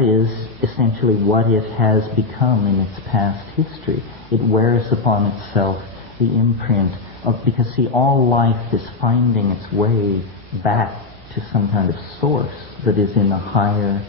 is essentially what it has become in its past history. It wears upon itself the imprint of, because see, all life is finding its way back to some kind of source that is in a higher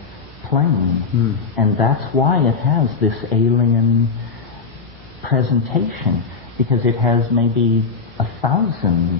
plane. And that's why it has this alien presentation, because it has maybe 1,000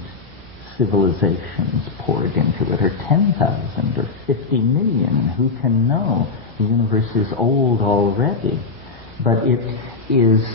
civilizations poured into it, or 10,000, or 50 million. Who can know? The universe is old already. But it is,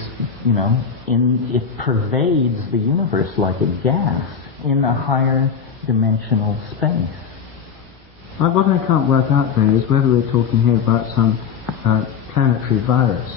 it pervades the universe like a gas in a higher dimensional space. What I can't work out there is whether we're talking here about some planetary virus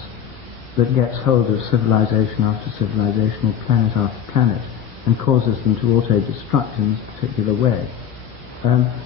that gets hold of civilization after civilization, or planet after planet, and causes them to auto-destruct in this particular way.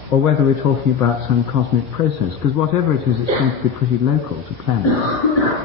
Or whether we're talking about some cosmic process, because whatever it is, it seems to be pretty local to planets.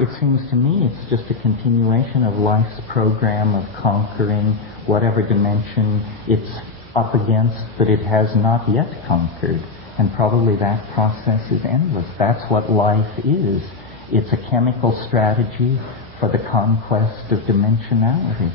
It seems to me it's just a continuation of life's program of conquering whatever dimension it's up against that it has not yet conquered. And probably that process is endless. That's what life is. It's a chemical strategy for the conquest of dimensionality.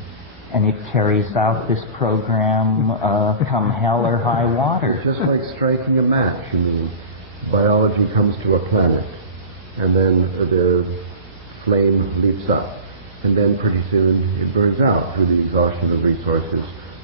And it carries out this program come hell or high water. Just like striking a match. Biology comes to a planet, and then the flame leaps up, and then pretty soon it burns out through the exhaustion of resources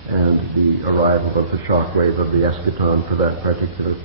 and the arrival of the shock wave of the eschaton for that particular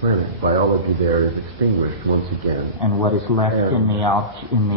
planet. Biology there is extinguished once again. And what is left in the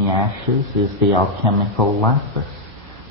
ashes is the alchemical lapis,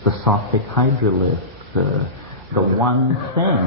the Sophic hydrolith, the one thing.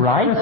Right?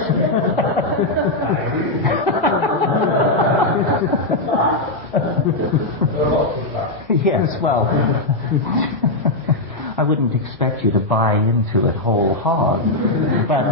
Yes, well, I wouldn't expect you to buy into it whole hog, but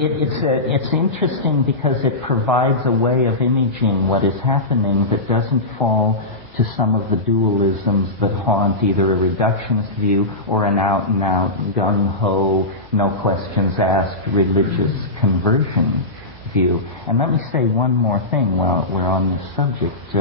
it's interesting because it provides a way of imaging what is happening that doesn't fall to some of the dualisms that haunt either a reductionist view or an out-and-out, gung-ho, no questions asked, religious conversion view. And let me say one more thing while we're on this subject,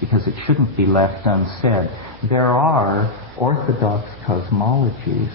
because it shouldn't be left unsaid. There are orthodox cosmologies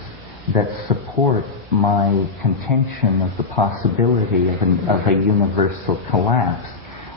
that support my contention of the possibility of a universal collapse.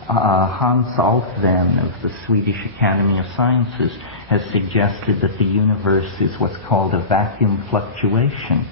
Hans Altven of the Swedish Academy of Sciences has suggested that the universe is what's called a vacuum fluctuation.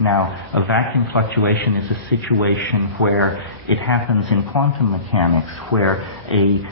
Now, a vacuum fluctuation is a situation where it happens in quantum mechanics, where a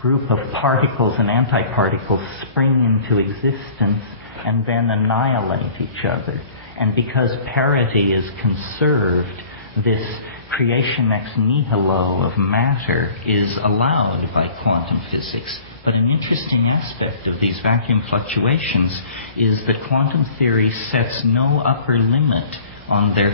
group of particles and antiparticles spring into existence and then annihilate each other. And because parity is conserved, this creation ex nihilo of matter is allowed by quantum physics. But an interesting aspect of these vacuum fluctuations is that quantum theory sets no upper limit on their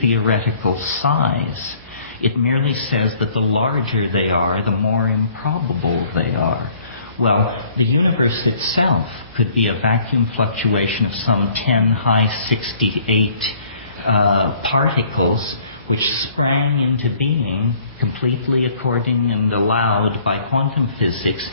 theoretical size. It merely says that the larger they are, the more improbable they are. Well, the universe itself could be a vacuum fluctuation of some 10 high 68 particles which sprang into being completely according and allowed by quantum physics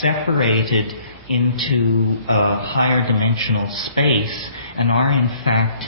separated into higher dimensional space and are in fact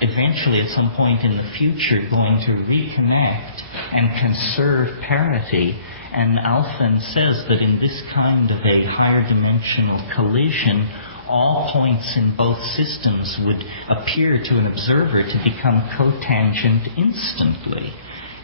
eventually at some point in the future going to reconnect and conserve parity. And Alphen says that in this kind of a higher dimensional collision, all points in both systems would appear to an observer to become cotangent instantly.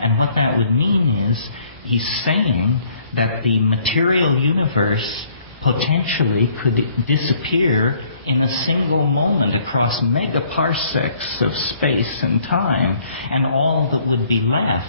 And what that would mean is, he's saying that the material universe potentially could disappear in a single moment across megaparsecs of space and time, and all that would be left,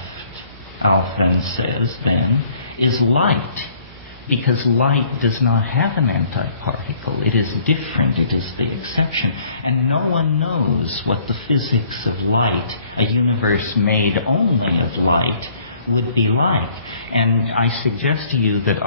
Alphen says then, is light. Because light does not have an antiparticle. It is different. It is the exception. And no one knows what the physics of light, a universe made only of light, would be like. And I suggest to you that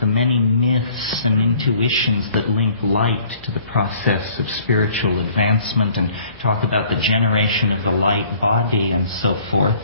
the many myths and intuitions that link light to the process of spiritual advancement and talk about the generation of the light body and so forth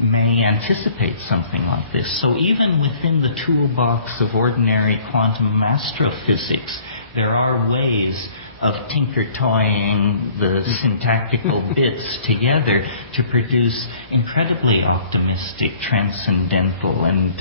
may anticipate something like this. So even within the toolbox of ordinary quantum astrophysics, there are ways of tinker-toying the syntactical bits together to produce incredibly optimistic, transcendental, and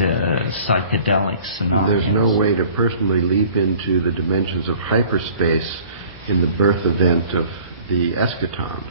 psychedelic scenarios. There's no way to personally leap into the dimensions of hyperspace in the birth event of the eschaton,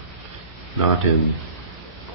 not in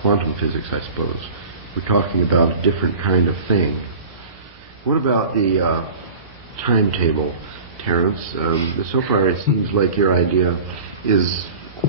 quantum physics, I suppose. We're talking about a different kind of thing. What about the timetable, Terence? So far it seems like your idea is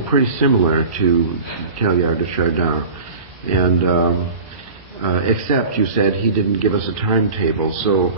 pretty similar to Teilhard de Chardin, and except you said he didn't give us a timetable. So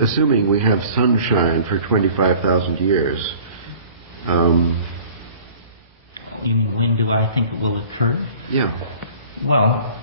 assuming we have sunshine for 25,000 years, you mean when do I think it will occur? Yeah. Well,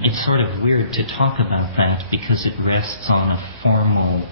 it's sort of weird to talk about that because it rests on a formal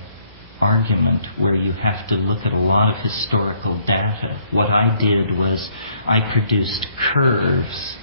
argument where you have to look at a lot of historical data. What I did was I produced curves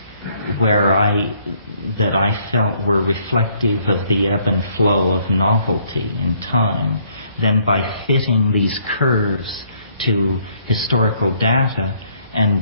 that I felt were reflective of the ebb and flow of novelty in time. Then by fitting these curves to historical data, and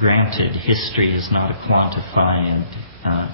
granted, history is not a quantified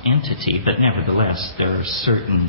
entity, but nevertheless, there are certain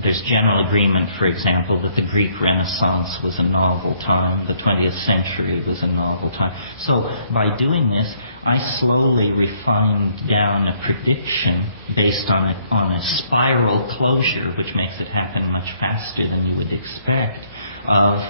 there's general agreement, for example, that the Greek Renaissance was a novel time, the 20th century was a novel time. So by doing this, I slowly refined down a prediction based on a spiral closure, which makes it happen much faster than you would expect, of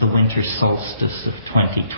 the winter solstice of 2012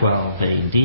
AD.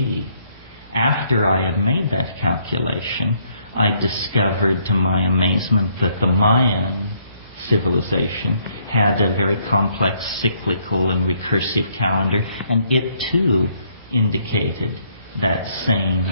After I had made that calculation, I discovered to my amazement that the Mayan civilization had a very complex cyclical and recursive calendar, and it too indicated that same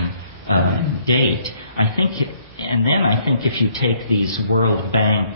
date. I think if you take these World Bank,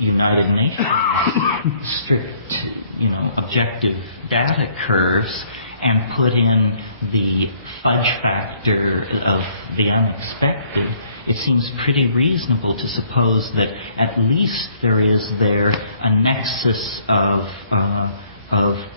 United Nations strict, objective data curves and put in the fudge factor of the unexpected, it seems pretty reasonable to suppose that at least there is a nexus of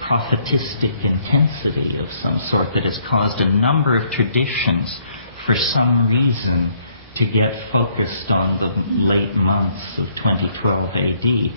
prophetistic intensity of some sort that has caused a number of traditions for some reason to get focused on the late months of 2012 AD.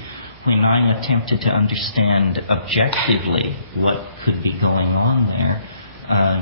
When I attempted to understand objectively what could be going on there,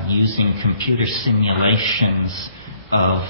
using computer simulations of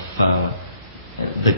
the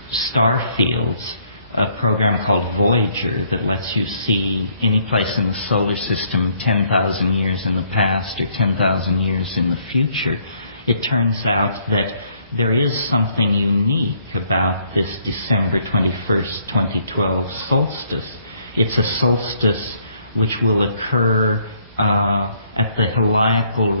star fields, a program called Voyager that lets you see any place in the solar system 10,000 years in the past or 10,000 years in the future, it turns out that there is something unique about this December 21st, 2012 solstice. It's a solstice which will occur at the heliacal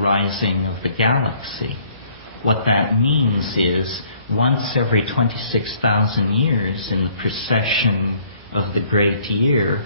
rising of the galaxy. What that means is once every 26,000 years in the precession of the great year,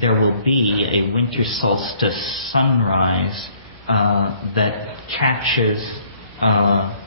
there will be a winter solstice sunrise that catches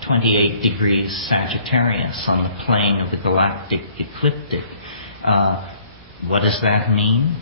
28 degrees Sagittarius on the plane of the galactic ecliptic. What does that mean?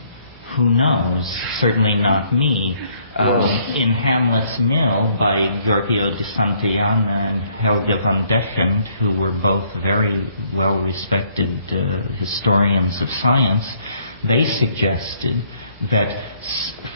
Who knows? Certainly not me. In Hamlet's Mill by Giorgio de Santillana and Helga von Dechen, who were both very well-respected historians of science, they suggested that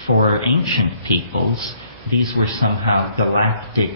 for ancient peoples, these were somehow galactic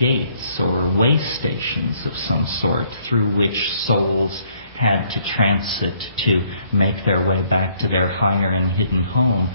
gates or way stations of some sort through which souls had to transit to make their way back to their higher and hidden home.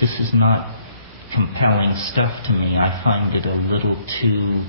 This is not compelling stuff to me. I find it a little too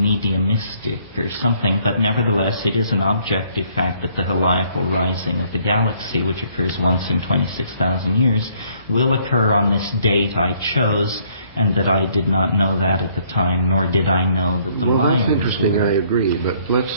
mediumistic or something, but nevertheless it is an objective fact that the heliacal rising of the galaxy, which occurs once in 26,000 years, will occur on this date I chose, and that I did not know that at the time, nor did I know. Well, that's interesting, I agree, but let's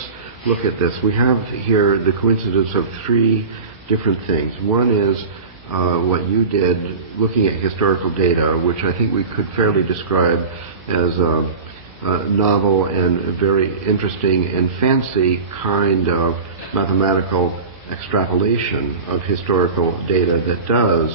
look at this. We have here the coincidence of three different things. One is what you did looking at historical data, which I think we could fairly describe as a novel and very interesting and fancy kind of mathematical extrapolation of historical data that does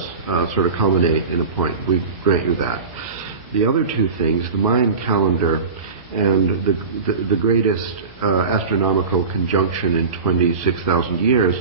sort of culminate in a point. We grant you that. The other two things, the Mayan calendar and the greatest astronomical conjunction in 26,000 years,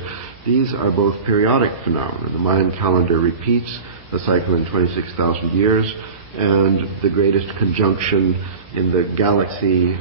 these are both periodic phenomena. The Mayan calendar repeats the cycle in 26,000 years, and the greatest conjunction in the galaxy,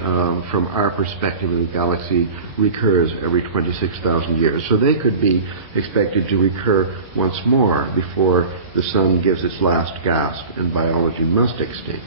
from our perspective in the galaxy, recurs every 26,000 years. So they could be expected to recur once more before the sun gives its last gasp and biology must extinct.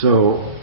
So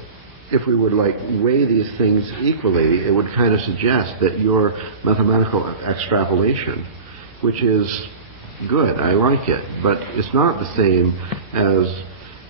if we would weigh these things equally, it would kind of suggest that your mathematical extrapolation, which is good, I like it, but it's not the same as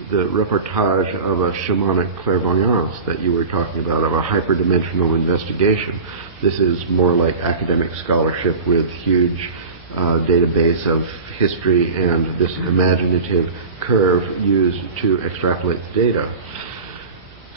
the reportage of a shamanic clairvoyance that you were talking about, of a hyperdimensional investigation. This is more like academic scholarship with huge database of history and this imaginative curve used to extrapolate the data.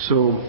So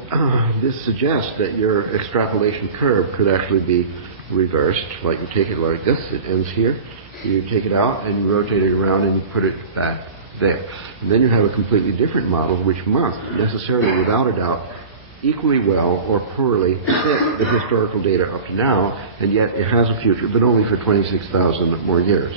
this suggests that your extrapolation curve could actually be reversed, like you take it like this, it ends here, you take it out and you rotate it around and you put it back there. And then you have a completely different model which must necessarily, without a doubt, equally well or poorly fit the historical data up to now, and yet it has a future, but only for 26,000 more years.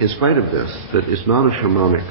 In spite of this, that it's not a shamanic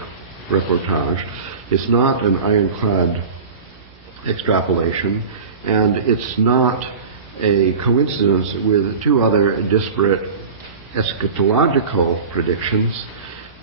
reportage, it's not an ironclad extrapolation, and it's not a coincidence with two other disparate eschatological predictions,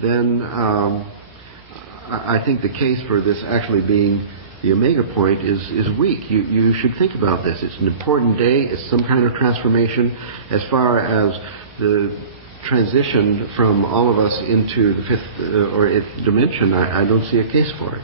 then I think the case for this actually being the omega point is weak. You should think about this. It's an important day. It's some kind of transformation. As far as the transition from all of us into the fifth or eighth dimension, I don't see a case for it.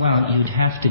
Well, we'd have to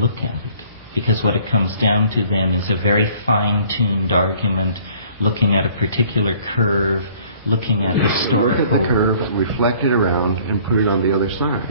look at it, because what it comes down to then is a very fine-tuned argument, looking at a particular curve, looking at historical... Look at the curve, reflect it around, and put it on the other side.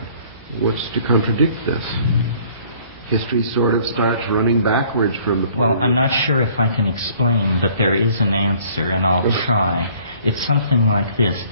What's to contradict this? History sort of starts running backwards from the point of view. I'm not sure if I can explain, but there is an answer, and I'll try. It's something like this.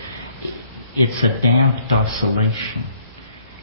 It's a damped oscillation.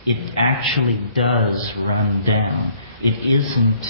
It actually does run down. It isn't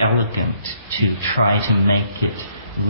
elegant to try to make it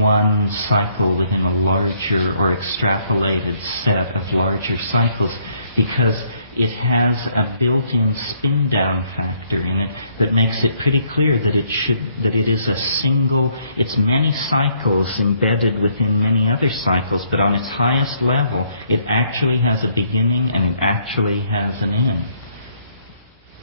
one cycle within a larger or extrapolated set of larger cycles, because it has a built-in spin-down factor in it that makes it pretty clear that it is a single, it's many cycles embedded within many other cycles, but on its highest level, it actually has a beginning and it actually has an end.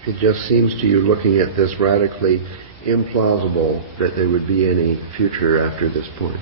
It just seems to you, looking at this, radically implausible that there would be any future after this point.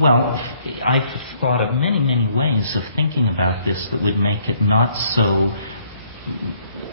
Well, I've thought of many, many ways of thinking about this that would make it not so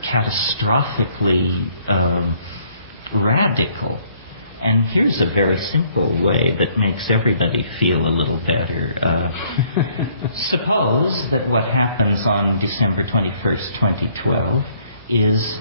catastrophically radical. And here's a very simple way that makes everybody feel a little better. Suppose that what happens on December 21st, 2012 is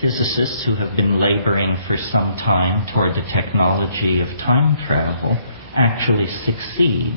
physicists who have been laboring for some time toward the technology of time travel actually succeed.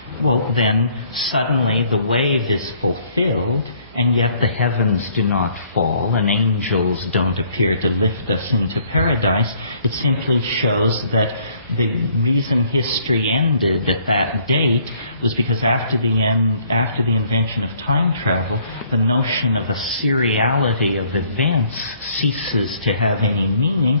Well, then suddenly the wave is fulfilled, and yet the heavens do not fall, and angels don't appear to lift us into paradise. It simply shows that the reason history ended at that date was because after the invention of time travel, the notion of a seriality of events ceases to have any meaning,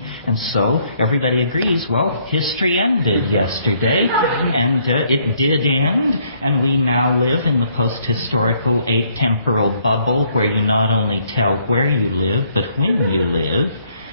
and so everybody agrees, well, history ended yesterday, and it did end, and we now live in the post-historical atemporal bubble where you not only tell where you live, but when you live.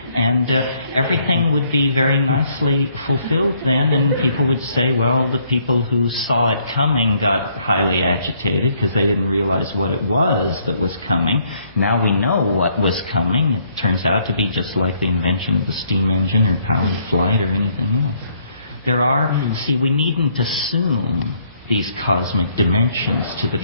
And everything would be very nicely fulfilled then, and people would say, well, the people who saw it coming got highly agitated because they didn't realize what it was that was coming. Now we know what was coming. It turns out to be just like the invention of the steam engine or powered flight or anything else. We needn't assume these cosmic dimensions to the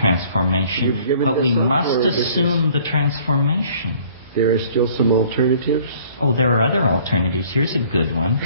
transformation. You've given but this we up, must assume the transformation. There are still some alternatives? Oh, there are other alternatives. Here's a good one.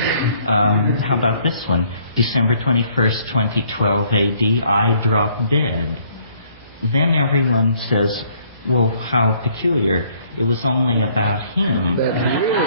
How about this one? December 21st, 2012 AD, I drop dead. Then everyone says, well, how peculiar. It was only about him. That's really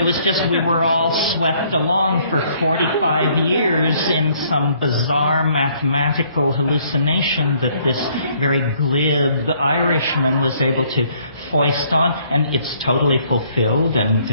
It was just we were all swept along for 45 years in some bizarre mathematical hallucination that this very glib Irishman was able to foist on, and it's totally fulfilled, and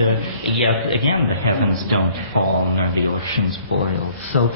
yet again the heavens don't fall nor the oceans boil. So,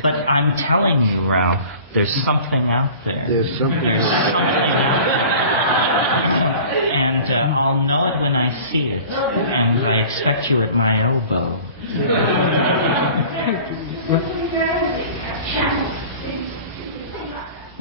but I'm telling you, Ralph, there's something out there. There's something out there. And I'll know it when I see it. And I expect you at my elbow.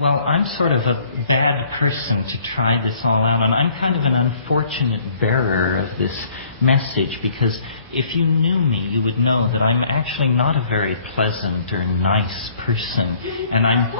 Well, I'm sort of a bad person to try this all out, and I'm kind of an unfortunate bearer of this message, because if you knew me, you would know that I'm actually not a very pleasant or nice person, and I'm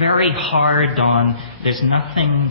very hard on, there's nothing,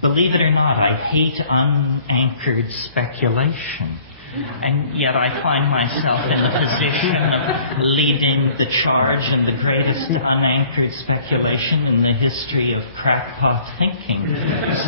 believe it or not, I hate unanchored speculation. And yet I find myself in the position of leading the charge in the greatest unanchored speculation in the history of crackpot thinking.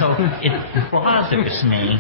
So it bothers me.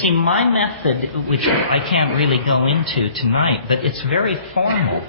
See, my method, which I can't really go into tonight, but it's very formal.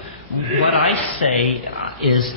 What I say is,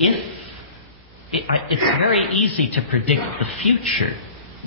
it's very easy to predict the future,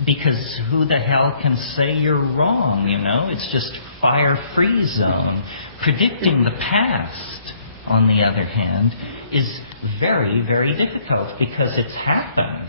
because who the hell can say you're wrong, you know? It's just fire-free zone. Predicting the past, on the other hand, is very, very difficult because it's happened.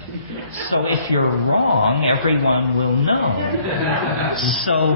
So if you're wrong, everyone will know. So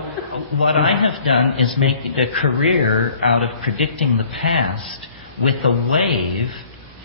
what I have done is make a career out of predicting the past with a wave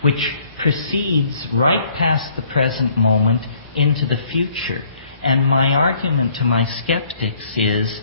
which proceeds right past the present moment into the future. And my argument to my skeptics is,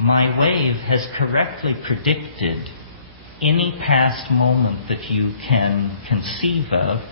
my wave has correctly predicted any past moment that you can conceive of.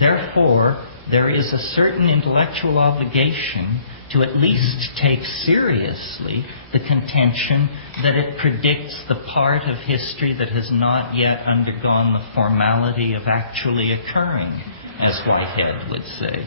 Therefore, there is a certain intellectual obligation to at least take seriously the contention that it predicts the part of history that has not yet undergone the formality of actually occurring, as Whitehead would say.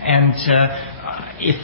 And if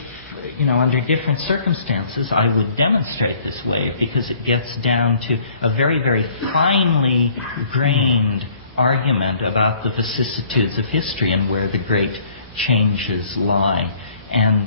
under different circumstances, I would demonstrate this wave, because it gets down to a very, very finely grained argument about the vicissitudes of history and where the great changes lie. And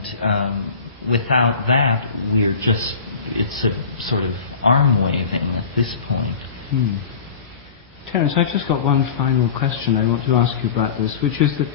without that, it's a sort of arm waving at this point. Terence, I've just got one final question I want to ask you about this, which is that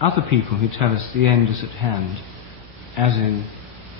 other people who tell us the end is at hand, as in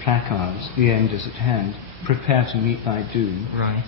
placards, the end is at hand, prepare to meet thy doom, right,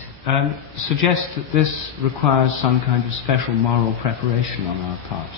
suggest that this requires some kind of special moral preparation on our part.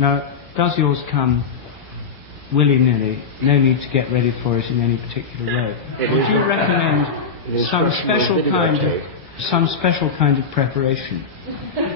Now, does yours come willy-nilly, no need to get ready for it in any particular way? Would you recommend some special kind of preparation?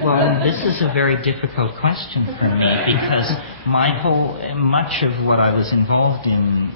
Well, this is a very difficult question for me because much of what I was involved in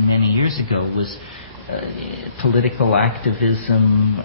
many years ago was political activism,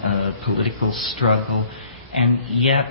political struggle, and yet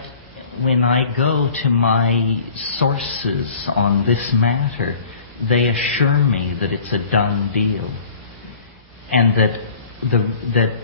when I go to my sources on this matter, they assure me that it's a done deal, and that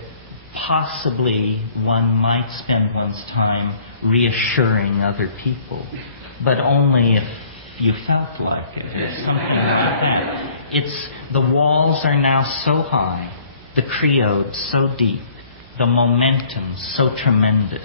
possibly one might spend one's time reassuring other people, but only if you felt like it, or something like that. The walls are now so high, the creode so deep, the momentum so tremendous,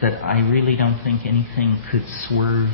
that I really don't think anything could swerve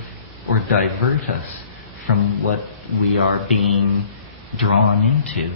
or divert us from what we are being drawn into.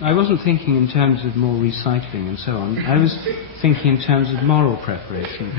I wasn't thinking in terms of more recycling and so on. I was thinking in terms of moral preparation,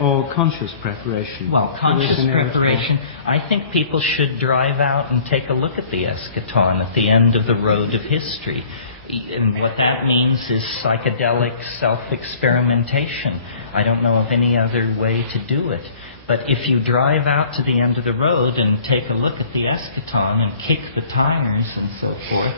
or conscious preparation. Well, conscious preparation, I think people should drive out and take a look at the eschaton at the end of the road of history. And what that means is psychedelic self-experimentation. I don't know of any other way to do it. But if you drive out to the end of the road and take a look at the eschaton and kick the tires and so forth,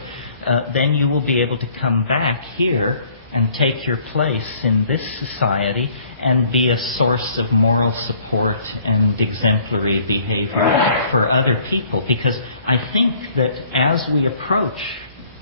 then you will be able to come back here and take your place in this society and be a source of moral support and exemplary behavior for other people. Because I think that as we approach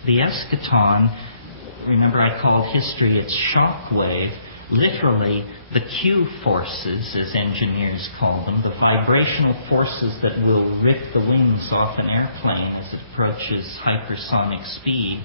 the eschaton, remember I called history its shockwave, literally the Q forces, as engineers call them, the vibrational forces that will rip the wings off an airplane as it approaches hypersonic speed.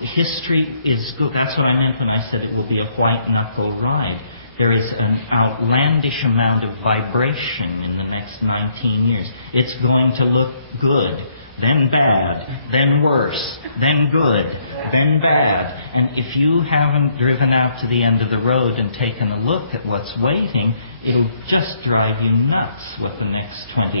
History is good. That's what I meant when I said it will be a white-knuckle ride. There is an outlandish amount of vibration in the next 19 years. It's going to look good, then bad, then worse, then good, then bad. And if you haven't driven out to the end of the road and taken a look at what's waiting, it'll just drive you nuts what the next 20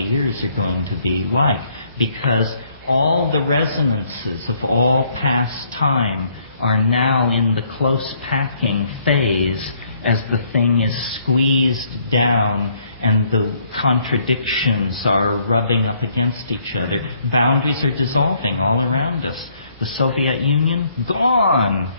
years are going to be like. Because all the resonances of all past time are now in the close packing phase as the thing is squeezed down and the contradictions are rubbing up against each other. Boundaries are dissolving all around us. The Soviet Union, gone.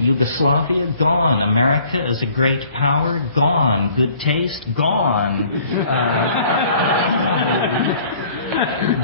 Yugoslavia, gone. America as a great power, gone. Good taste, gone.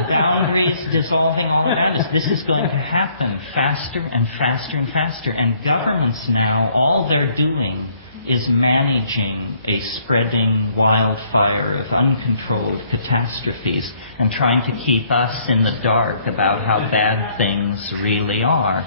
Boundaries dissolving all around us. This is going to happen faster and faster and faster. And governments now, all they're doing is managing a spreading wildfire of uncontrolled catastrophes and trying to keep us in the dark about how bad things really are.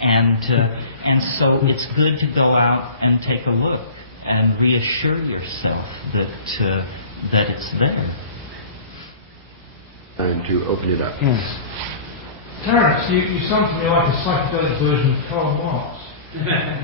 And so it's good to go out and take a look and reassure yourself that it's there. And to open it up. Yes. Terence, you sound to me like a psychedelic version of Karl Marx.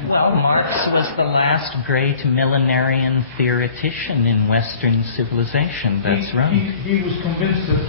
Well, Marx was the last great millenarian theoretician in Western civilization. That's right. He was convinced that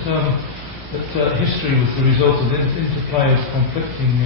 history was the result of the interplay of conflicting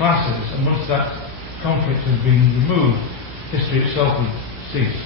classes, and once that conflict had been removed, history itself would cease.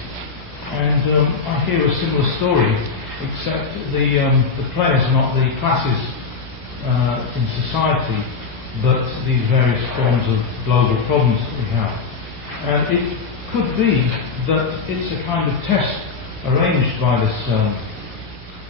And I hear a similar story, except the players are not the classes in society, but these various forms of global problems that we have. And it could be that it's a kind of test arranged by this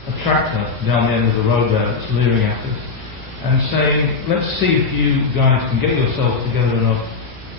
attractor down the end of the road there that's leering at us and saying, let's see if you guys can get yourselves together enough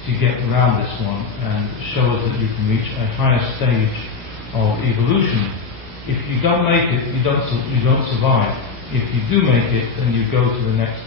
to get around this one and show us that you can reach a higher stage of evolution. If you don't make it, you don't survive. If you do make it, then you go to the next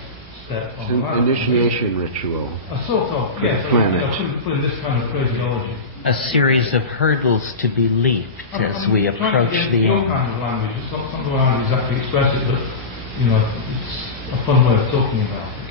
step on the ladder. Initiation ritual. A sort of, yes. I shouldn't put in this kind of phraseology. A series of hurdles to be leaped as we approach the your end. kind of language. It's not the way I exactly express it, but it's a fun way of talking about it.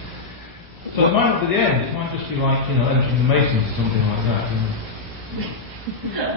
So it might not be the end. It might just be like entering the Masons or something like that.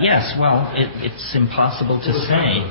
Yes, well, it's impossible to say,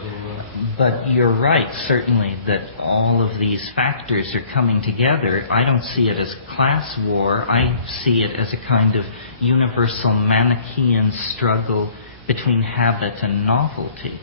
but you're right, certainly, that all of these factors are coming together. I don't see it as class war. I see it as a kind of universal Manichaean struggle between habit and novelty.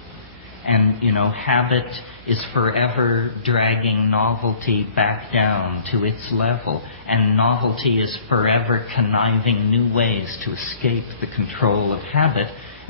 And, habit is forever dragging novelty back down to its level. And novelty is forever conniving new ways to escape the control of habit.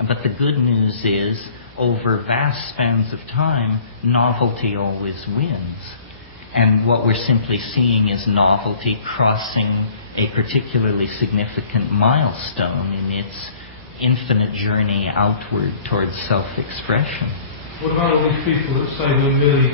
But the good news is, over vast spans of time, novelty always wins. And what we're simply seeing is novelty crossing a particularly significant milestone in its infinite journey outward towards self-expression. What about all these people that say we're really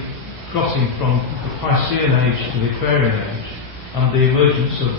crossing from the Piscean age to the Aquarian age, and the emergence of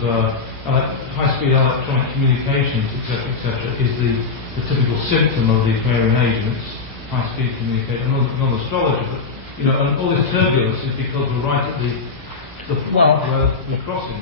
high-speed electronic communications, etc., is the typical symptom of the Aquarian age, and it's high-speed communication, not astrology, but, and all this turbulence is because we're right at the point where we're crossing.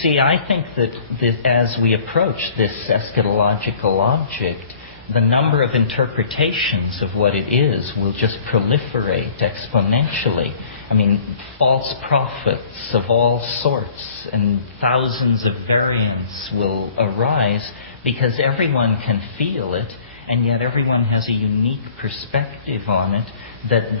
See, I think that as we approach this eschatological object, the number of interpretations of what it is will just proliferate exponentially. I mean, false prophets of all sorts and thousands of variants will arise because everyone can feel it, and yet everyone has a unique perspective on it that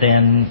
then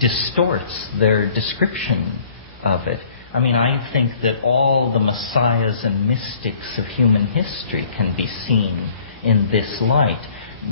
distorts their description of it. I mean, I think that all the messiahs and mystics of human history can be seen in this light.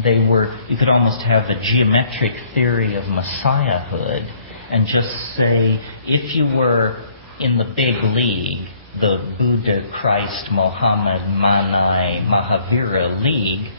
You could almost have a geometric theory of messiahhood and just say, if you were in the big league, the Buddha, Christ, Mohammed, Manai, Mahavira league,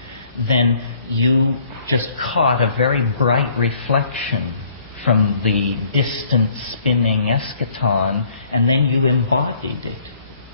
then you just caught a very bright reflection from the distant spinning eschaton, and then you embodied it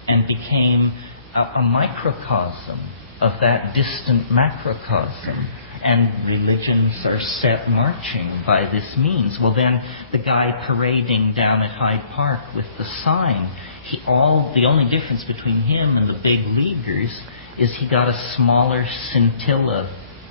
and became a microcosm of that distant macrocosm. And religions are set marching by this means. Well, then the guy parading down at Hyde Park with the sign, the only difference between him and the big leaguers is he got a smaller scintilla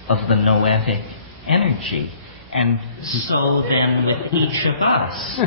of the noetic energy. And so then with each of us,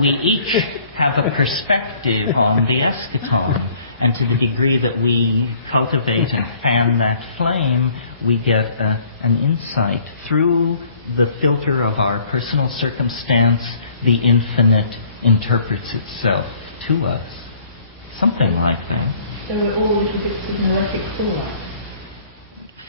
we each have a perspective on the eschaton. And to the degree that we cultivate and fan that flame, we get an insight. Through the filter of our personal circumstance, the infinite interprets itself to us. Something like that. So we're all little bits of neurotic fallout.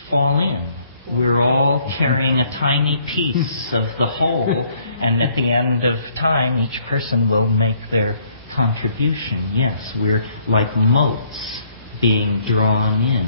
Fall in. We're all carrying a tiny piece of the whole, and at the end of time, each person will make their contribution. Yes, we're like motes being drawn in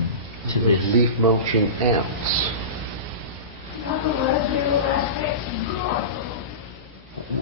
to this. Leaf mulching ants. In other words, we're all aspects of God.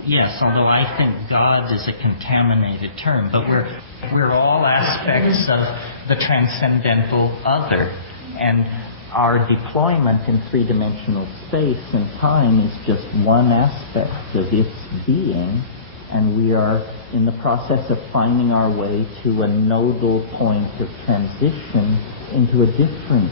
Yes, although I think God is a contaminated term, but we're all aspects of the transcendental other, and our deployment in three-dimensional space and time is just one aspect of its being, and we are in the process of finding our way to a nodal point of transition into a different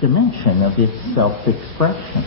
dimension of its self-expression.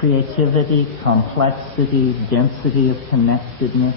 Creativity, complexity, density of connectedness.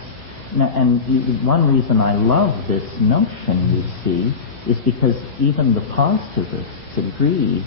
And one reason I love this notion, you see, is because even the positivists agree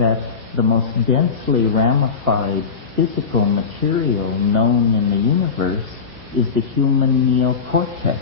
that the most densely ramified physical material known in the universe is the human neocortex.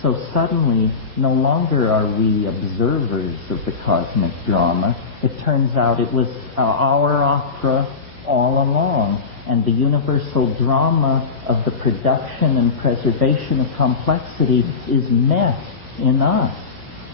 So suddenly, no longer are we observers of the cosmic drama. It turns out it was our opera all along, and the universal drama of the production and preservation of complexity is met in us.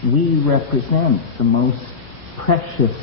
We represent the most precious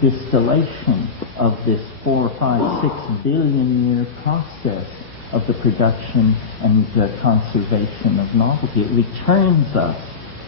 distillation of this 4, 5, 6 billion year process of the production and conservation of novelty. It returns us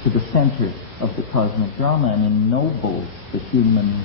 to the center of the cosmic drama and ennobles the human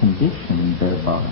condition thereby.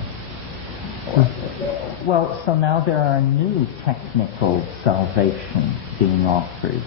Well, so now there are new technical salvations being offered.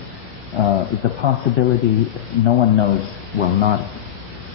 The possibility, no one knows, well, not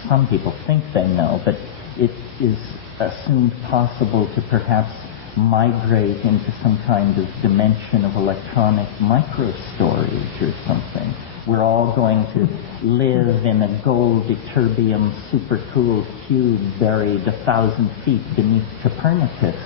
some people think they know, but it is assumed possible to perhaps migrate into some kind of dimension of electronic microstorage or something. we're all going to live in a gold ytterbium supercooled cube buried 1,000 feet beneath Copernicus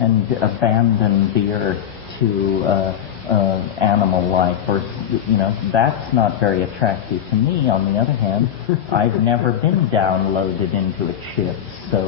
and abandon the Earth to animal life, or that's not very attractive to me. On the other hand, I've never been downloaded into a chip, so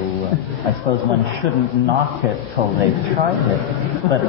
I suppose one shouldn't knock it till they've tried it. But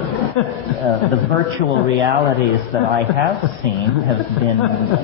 the virtual realities that I have seen have been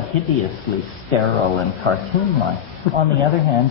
hideously sterile and cartoon-like. On the other hand,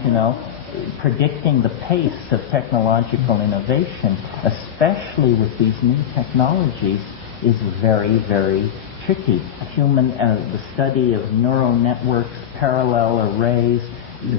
predicting the pace of technological innovation, especially with these new technologies, is very, very tricky. The study of neural networks, parallel arrays,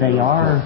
they are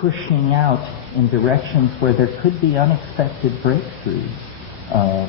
pushing out in directions where there could be unexpected breakthroughs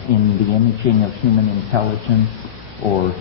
in the imaging of human intelligence. Or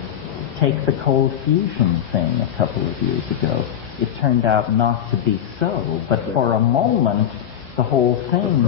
take the cold fusion thing a couple of years ago. It turned out not to be so, but for a moment, the whole thing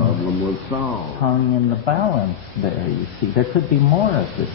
hung in the balance there, you see. There could be more of this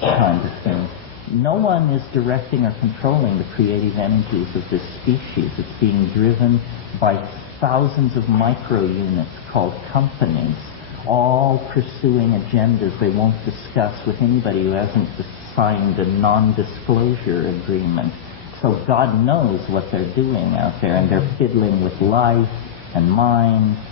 kind of thing. No one is directing or controlling the creative energies of this species. It's being driven by thousands of micro units called companies, all pursuing agendas they won't discuss with anybody who hasn't signed a non-disclosure agreement. So God knows what they're doing out there, and they're fiddling with life and mind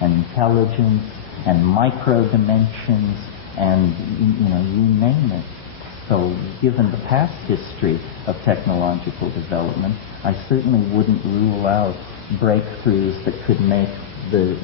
and intelligence and micro dimensions and, you name it. So given the past history of technological development, I certainly wouldn't rule out breakthroughs that could make the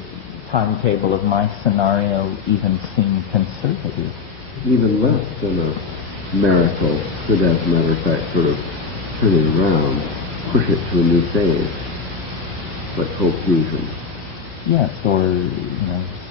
timetable of my scenario even seem conservative. Even less than a miracle could, as a matter of fact, sort of turn it around, push it to a new phase, like cold fusion. Yes, or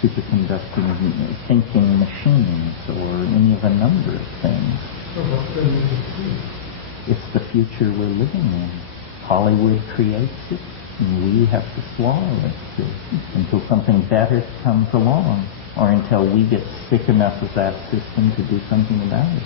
superconducting thinking machines, or any of a number of things. It's the future we're living in. Hollywood creates it, and we have to swallow it until something better comes along, or until we get sick enough of that system to do something about it.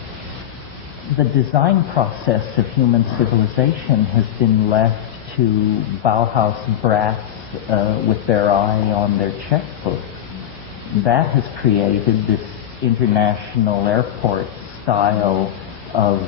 The design process of human civilization has been left to Bauhaus brats with their eye on their checkbook. That has created this international airport style of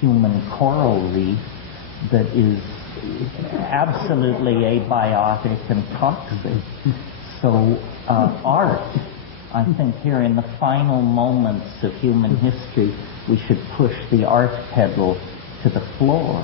human coral reef that is absolutely abiotic and toxic. So art, I think here in the final moments of human history, we should push the art pedal to the floor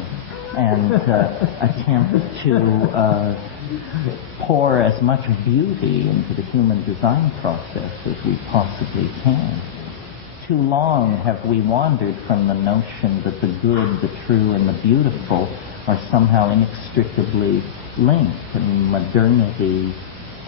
and attempt to pour as much beauty into the human design process as we possibly can. Too long have we wandered from the notion that the good, the true, and the beautiful are somehow inextricably linked, and modernity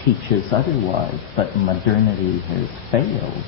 teaches otherwise, but modernity has failed.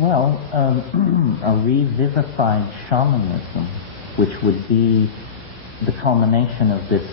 Well, a revivified shamanism, which would be the culmination of this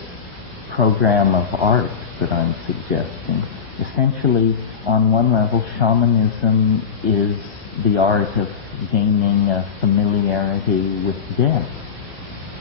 program of art that I'm suggesting. Essentially, on one level, shamanism is the art of gaining a familiarity with death.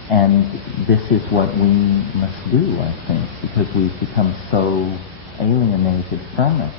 And this is what we must do, I think, because we've become so alienated from it.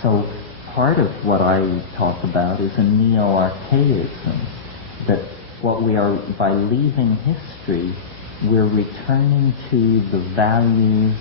So part of what I talk about is a neo-archaism, that what we are, by leaving history, we're returning to the values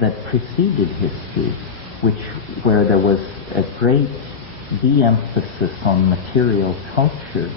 that preceded history, where there was a great de-emphasis on material culture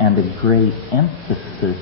and a great emphasis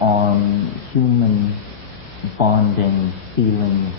on human bonding, feelings,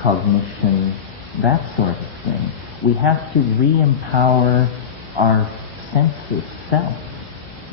cognition, that sort of thing. We have to re-empower our sense of self.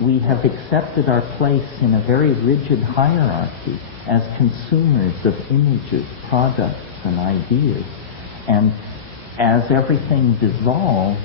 We have accepted our place in a very rigid hierarchy as consumers of images, products, and ideas. And as everything dissolves,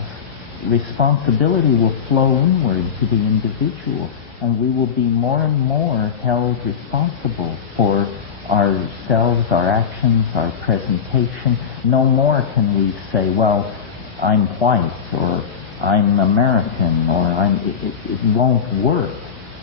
responsibility will flow inward to the individual, and we will be more and more held responsible for ourselves, our actions, our presentation. No more can we say, well, I'm white, or I'm American, or it won't work.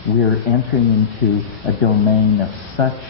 we're entering into a domain of such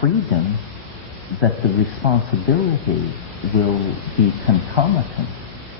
freedom that the responsibility will be concomitant.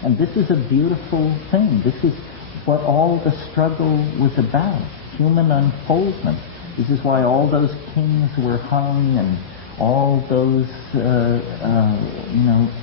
And this is a beautiful thing. This is what all the struggle was about, human unfoldment. This is why all those kings were hung and all those,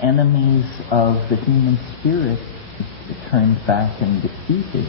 enemies of the human spirit turned back and defeated.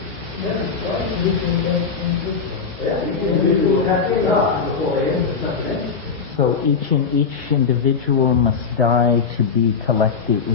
So each individual must die to be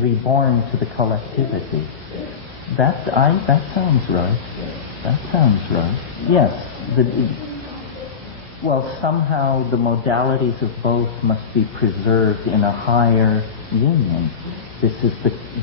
reborn to the collectivity. That sounds right. That sounds right. Yes. Somehow the modalities of both must be preserved in a higher union. This is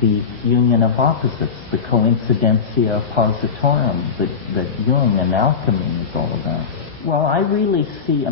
the union of opposites, the coincidentia oppositorum that Jung and alchemy is all about. Well, I really see,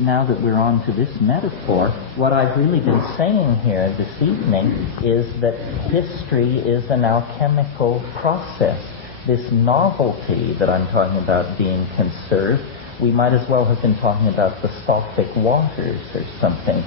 now that we're on to this metaphor, what I've really been saying here this evening is that history is an alchemical process. This novelty that I'm talking about being conserved, we might as well have been talking about the sulfic waters or something.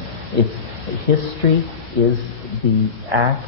History is the act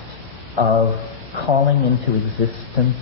of calling into existence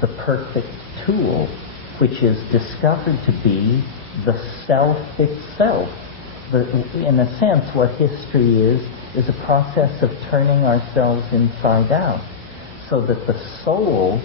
the perfect tool, which is discovered to be the self itself. In a sense, what history is a process of turning ourselves inside out, so that the soul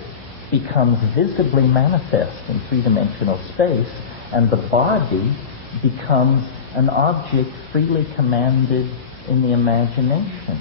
becomes visibly manifest in three-dimensional space, and the body becomes an object freely commanded in the imagination.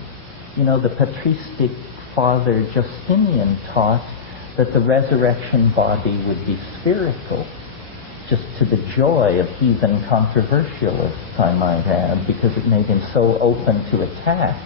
The patristic father Justinian taught that the resurrection body would be spherical, just to the joy of heathen controversialists, I might add, because it made him so open to attack.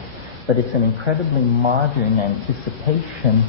But it's an incredibly modern anticipation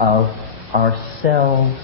of ourselves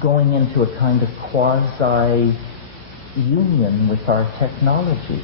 going into a kind of quasi-union with our technology.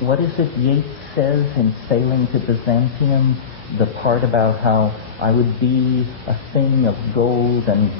What is it Yeats says in Sailing to Byzantium? The part about how I would be a thing of gold and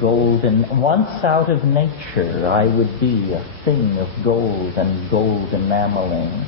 once out of nature I would be a thing of gold enameling,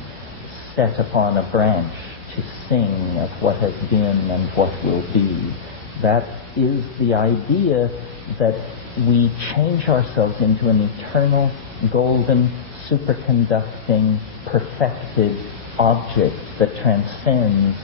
set upon a branch to sing of what has been and what will be. That is the idea that we change ourselves into an eternal, golden, superconducting, perfected object that transcends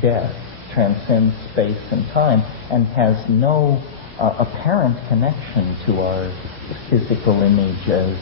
death, transcends space and time, and has no apparent connection to our physical image as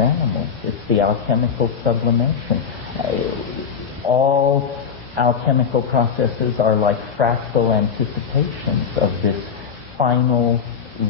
animals. It's the alchemical sublimation. All alchemical processes are like fractal anticipations of this final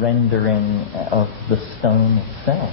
rendering of the stone itself.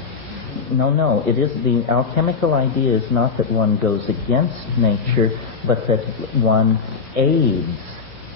No, it is the alchemical idea is not that one goes against nature, but that one aids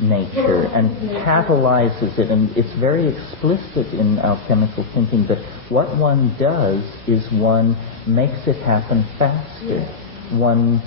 nature and catalyzes it. And it's very explicit in alchemical thinking that what one does is one makes it happen faster. One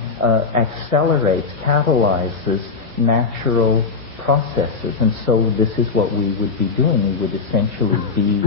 accelerates, catalyzes natural processes. And so this is what we would be doing. We would essentially be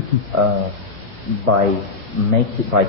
by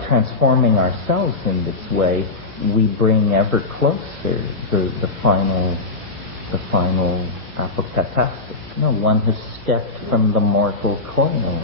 transforming ourselves in this way, we bring ever closer the final apokatasis. No, one has stepped from the mortal coil.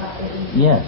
Yes.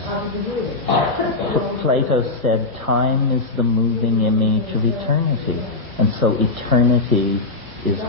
Plato said, time is the moving image of eternity. And so eternity is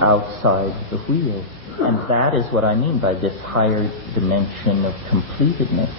outside the wheel. And that is what I mean by this higher dimension of completedness.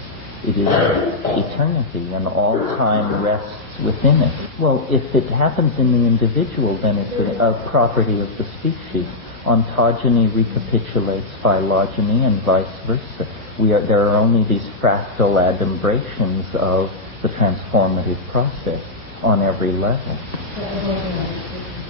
It is eternity, and all time rests within it. Well, if it happens in the individual, then it's a property of the species. Ontogeny recapitulates phylogeny and vice versa. There are only these fractal adumbrations of the transformative process on every level.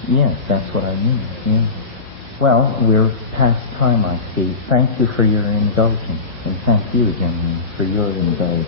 Yes, that's what I mean. Yeah. Well, we're past time, I see. Thank you for your indulgence, and thank you again for your indulgence.